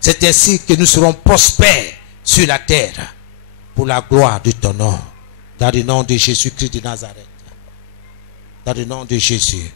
c'est ainsi que nous serons prospères sur la terre. Pour la gloire de ton nom. Dans le nom de Jésus-Christ de Nazareth. Dans le nom de Jésus.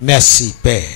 Merci, Père.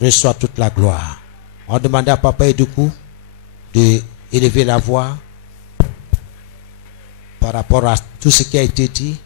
Reçois toute la gloire. On demande à Papa Edoukou d'élever la voix par rapport à tout ce qui a été dit.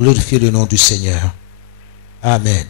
Glorifiez le nom du Seigneur. Amen.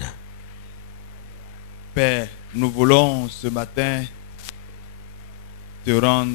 Père, nous voulons ce matin te rendre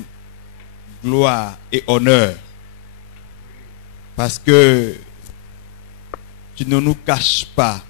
gloire et honneur parce que tu ne nous caches pas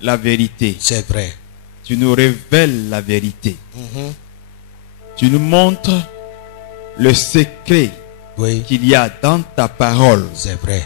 la vérité. C'est vrai. Tu nous révèles la vérité. Tu nous montres le secret qu'il y a dans ta parole. C'est vrai.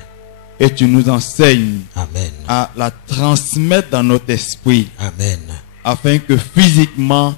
Et tu nous enseignes Amen. À la transmettre dans notre esprit. Amen. Afin que physiquement,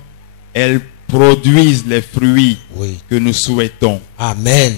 elle produise les fruits que nous souhaitons. Amen.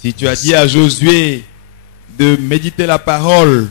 Si tu as dit à Josué de méditer la parole,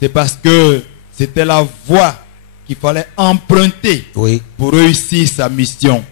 c'est parce que c'était la voie qu'il fallait emprunter pour réussir sa mission.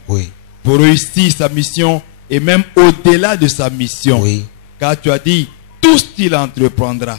Pour réussir sa mission et même au-delà de sa mission. Car tu as dit tout ce qu'il entreprendra.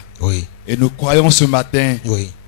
Et nous croyons ce matin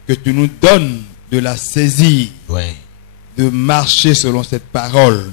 que tu nous donnes de la saisie, de marcher selon cette parole.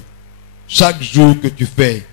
Chaque jour que tu fais,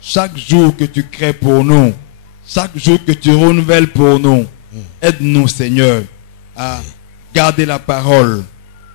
chaque jour que tu crées pour nous, chaque jour que tu renouvelles pour nous, aide-nous, Seigneur, à garder la parole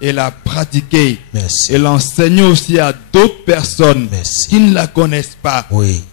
et la pratiquer. Merci. Et l'enseigner aussi à d'autres personnes qui ne la connaissent pas,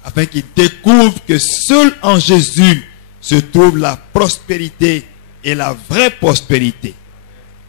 afin qu'ils découvrent que seul en Jésus se trouve la prospérité et la vraie prospérité.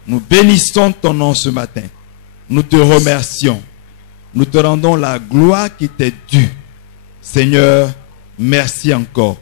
Nous bénissons ton nom ce matin. Nous te remercions. Nous te rendons la gloire qui t'est due. Seigneur, merci encore.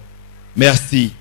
Merci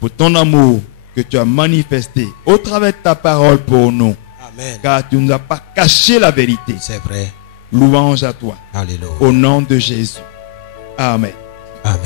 pour ton amour que tu as manifesté au travers de ta parole pour nous. Amen. Car tu ne nous as pas caché la vérité. C'est vrai. Louange à toi. Alléluia. Au nom de Jésus. Amen. Amen.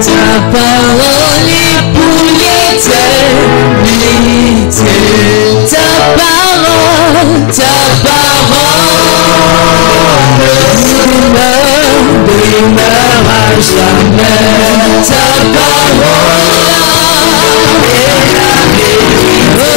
Ta parole est pour l'éternité. Ta parole demeurera jamais. Ta parole est la vérité.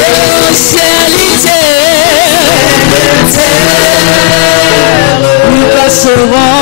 C'est l'éternité. Nous passerons.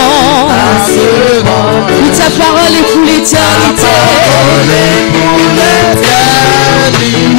Ta parole est pour l'éternité.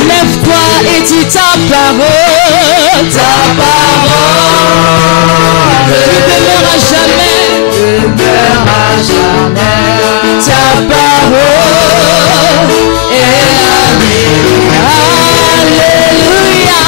Lève-toi et dis ta parole. Ta parole ne demeurera jamais. Ta parole est la vérité. Alléluia,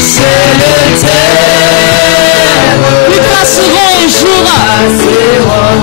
c'est le terme. Nous passerons un jour.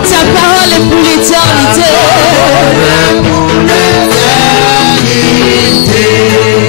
Ta parole est pour l'éternité.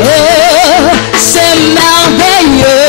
Oh, c'est merveilleux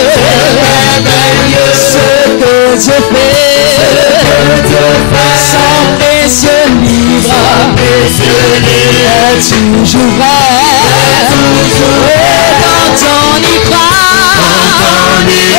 ce que Dieu fait. Son précieux livre est toujours vrai. Quand on y croit, il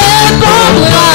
répondra.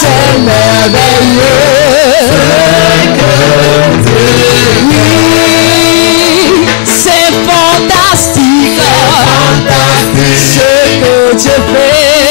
C'est merveilleux. Oui, c'est fantastique ce que Dieu fait.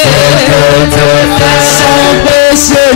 Son précieux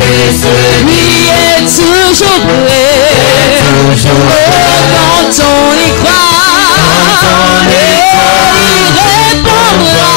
livre lui est toujours prêt. Quand on y croit, il répondra.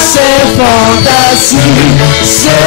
C'est fantastique ce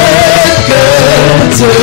que Dieu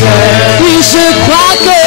fait. Oui, je crois que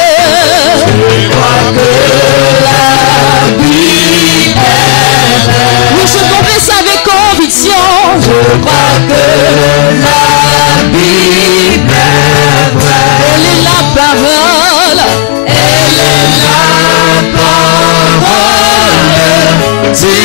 la Bible est vraie. Oui, je confesse avec conviction. Je crois que la Bible est vraie. Elle est la parole. Elle est la parole du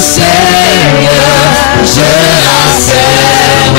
Seigneur. Je la serre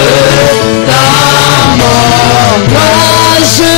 dans mon cœur. Je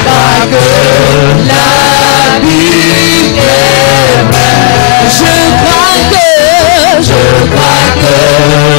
crois que la Bible est vraie. Je crois que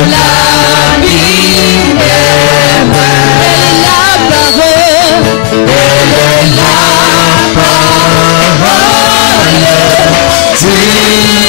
la Bible est vraie. Elle est la parole. Elle est la parole du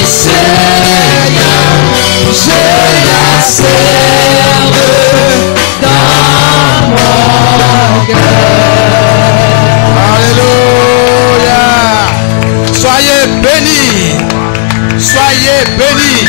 Seigneur. Je la serre dans mon cœur. Alléluia. Soyez bénis. Soyez bénis.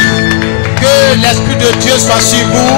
Que l'Esprit de Dieu soit sur vous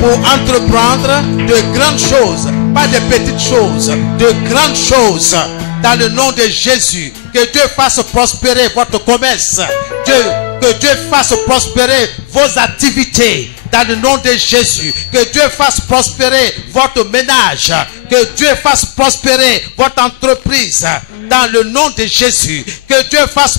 pour entreprendre de grandes choses. Pas de petites choses. De grandes choses. Dans le nom de Jésus. Que Dieu fasse prospérer votre commerce. Que Dieu fasse prospérer vos activités. Dans le nom de Jésus. Que Dieu fasse prospérer votre ménage. Que Dieu fasse prospérer votre entreprise. Dans le nom de Jésus. Que Dieu fasse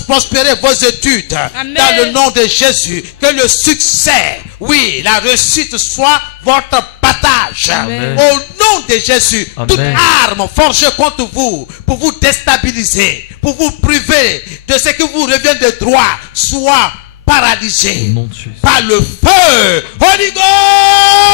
prospérer vos études. Amen. Dans le nom de Jésus. Que le succès, oui, la réussite soit votre partage. Amen. Au nom de Jésus. Amen. Toute arme forgée contre vous pour vous déstabiliser, pour vous priver de ce qui vous revient de droit, soit paralysé par le feu. Holy Ghost.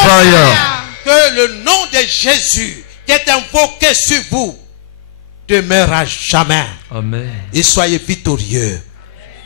Fire. Que le nom de Jésus qui est invoqué sur vous demeure à jamais. Amen. Et soyez victorieux.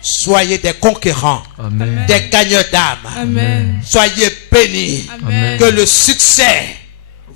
Soyez des conquérants, Amen. des gagneurs d'âme. Amen. Soyez bénis. Amen. Que le succès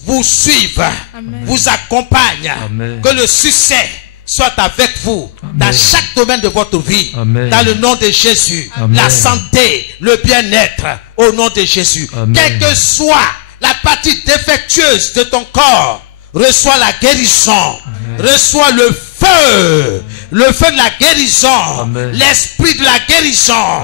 vous suive, Amen. vous accompagne. Amen. Que le succès soit avec vous dans chaque domaine de votre vie. Amen. Dans le nom de Jésus. Amen. La santé, le bien-être, au nom de Jésus. Amen. Quelle que soit la partie défectueuse de ton corps, reçois la guérison. Amen. Reçois le feu de la guérison, l'esprit de la guérison.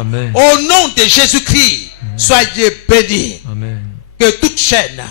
Amen. Au nom de Jésus-Christ, soyez bénis. Amen. Que toute chaîne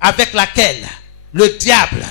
avec laquelle le diable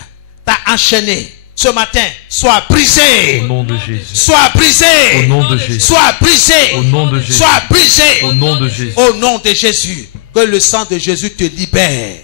t'a enchaîné ce matin soit brisée. Au nom de Jésus. Soit brisée. Au nom de Jésus. Soit brisée. Au nom de Jésus. Soit brisée. Au nom de Jésus. Au nom de Jésus. Que le sang de Jésus te libère.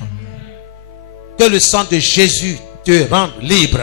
Que le sang de Jésus te rende libre.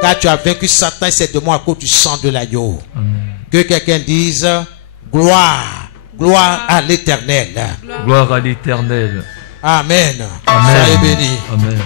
Car tu as vaincu Satan et ses démons à cause du sang de l'agneau. Que quelqu'un dise gloire, gloire à l'Éternel. Gloire à l'Éternel. Amen. Amen. Soyez bénis. Amen.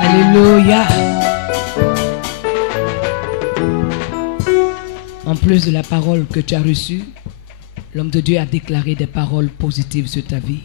Alléluia. En plus de la parole que tu as reçue, l'homme de Dieu a déclaré des paroles positives sur ta vie.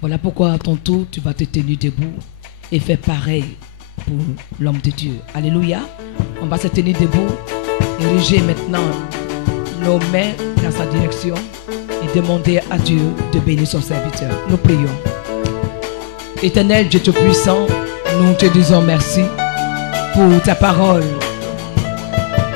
Voilà pourquoi à ton tour, tu vas te tenir debout et faire pareil pour l'homme de Dieu. Alléluia. On va se tenir debout, ériger maintenant nos mains dans sa direction et demander à Dieu de bénir son serviteur. Nous prions. Éternel Dieu Tout-Puissant, nous te disons merci pour ta parole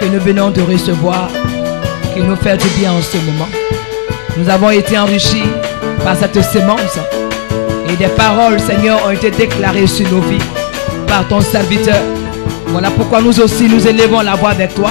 que nous venons de recevoir, qui nous fait du bien en ce moment. Nous avons été enrichis par cette sémence et des paroles, Seigneur, ont été déclarées sur nos vies par ton serviteur. Voilà pourquoi nous aussi nous élevons la voix avec toi.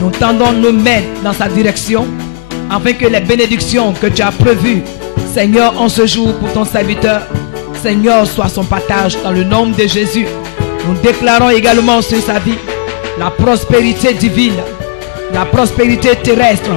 Nous tendons nos mains dans sa direction afin que les bénédictions que tu as prévues, Seigneur, en ce jour pour ton serviteur, Seigneur, soient son partage dans le nom de Jésus. Nous déclarons également sur sa vie la prospérité divine, la prospérité terrestre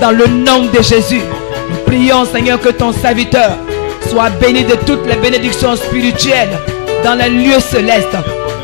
dans le nom de Jésus. Nous prions, Seigneur, que ton serviteur soit béni de toutes les bénédictions spirituelles dans les lieux célestes.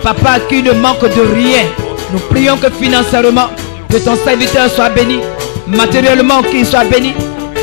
Papa, qui ne manque de rien. Nous prions que financièrement, que ton serviteur soit béni, matériellement qu'il soit béni,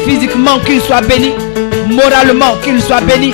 physiquement qu'il soit béni, moralement qu'il soit béni.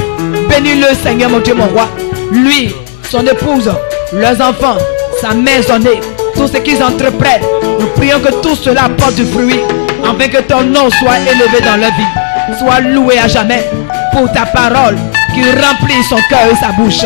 Bénis-le, Seigneur, mon Dieu, mon roi. Lui, son épouse, leurs enfants, sa maisonnée, tout ce qu'ils entreprennent. Nous prions que tout cela porte du fruit, afin que ton nom soit élevé dans leur vie. Sois loué à jamais pour ta parole qui remplit son cœur et sa bouche.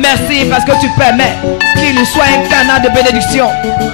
Merci parce que tu permets qu'il soit un canal de bénédiction.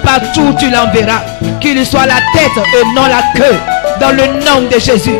Partout tu l'enverras. Qu'il soit la tête et non la queue. Dans le nom de Jésus.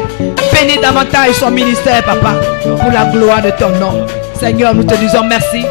Bénis davantage son ministère, Papa, pour la gloire de ton nom. Seigneur, nous te disons merci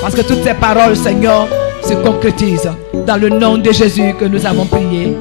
parce que toutes ces paroles, Seigneur, se concrétisent dans le nom de Jésus que nous avons prié.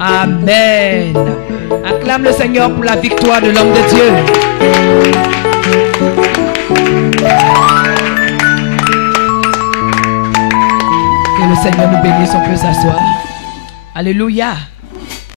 Amen. Acclame le Seigneur pour la victoire de l'homme de Dieu. Que le Seigneur nous bénisse, on peut s'asseoir. Alléluia.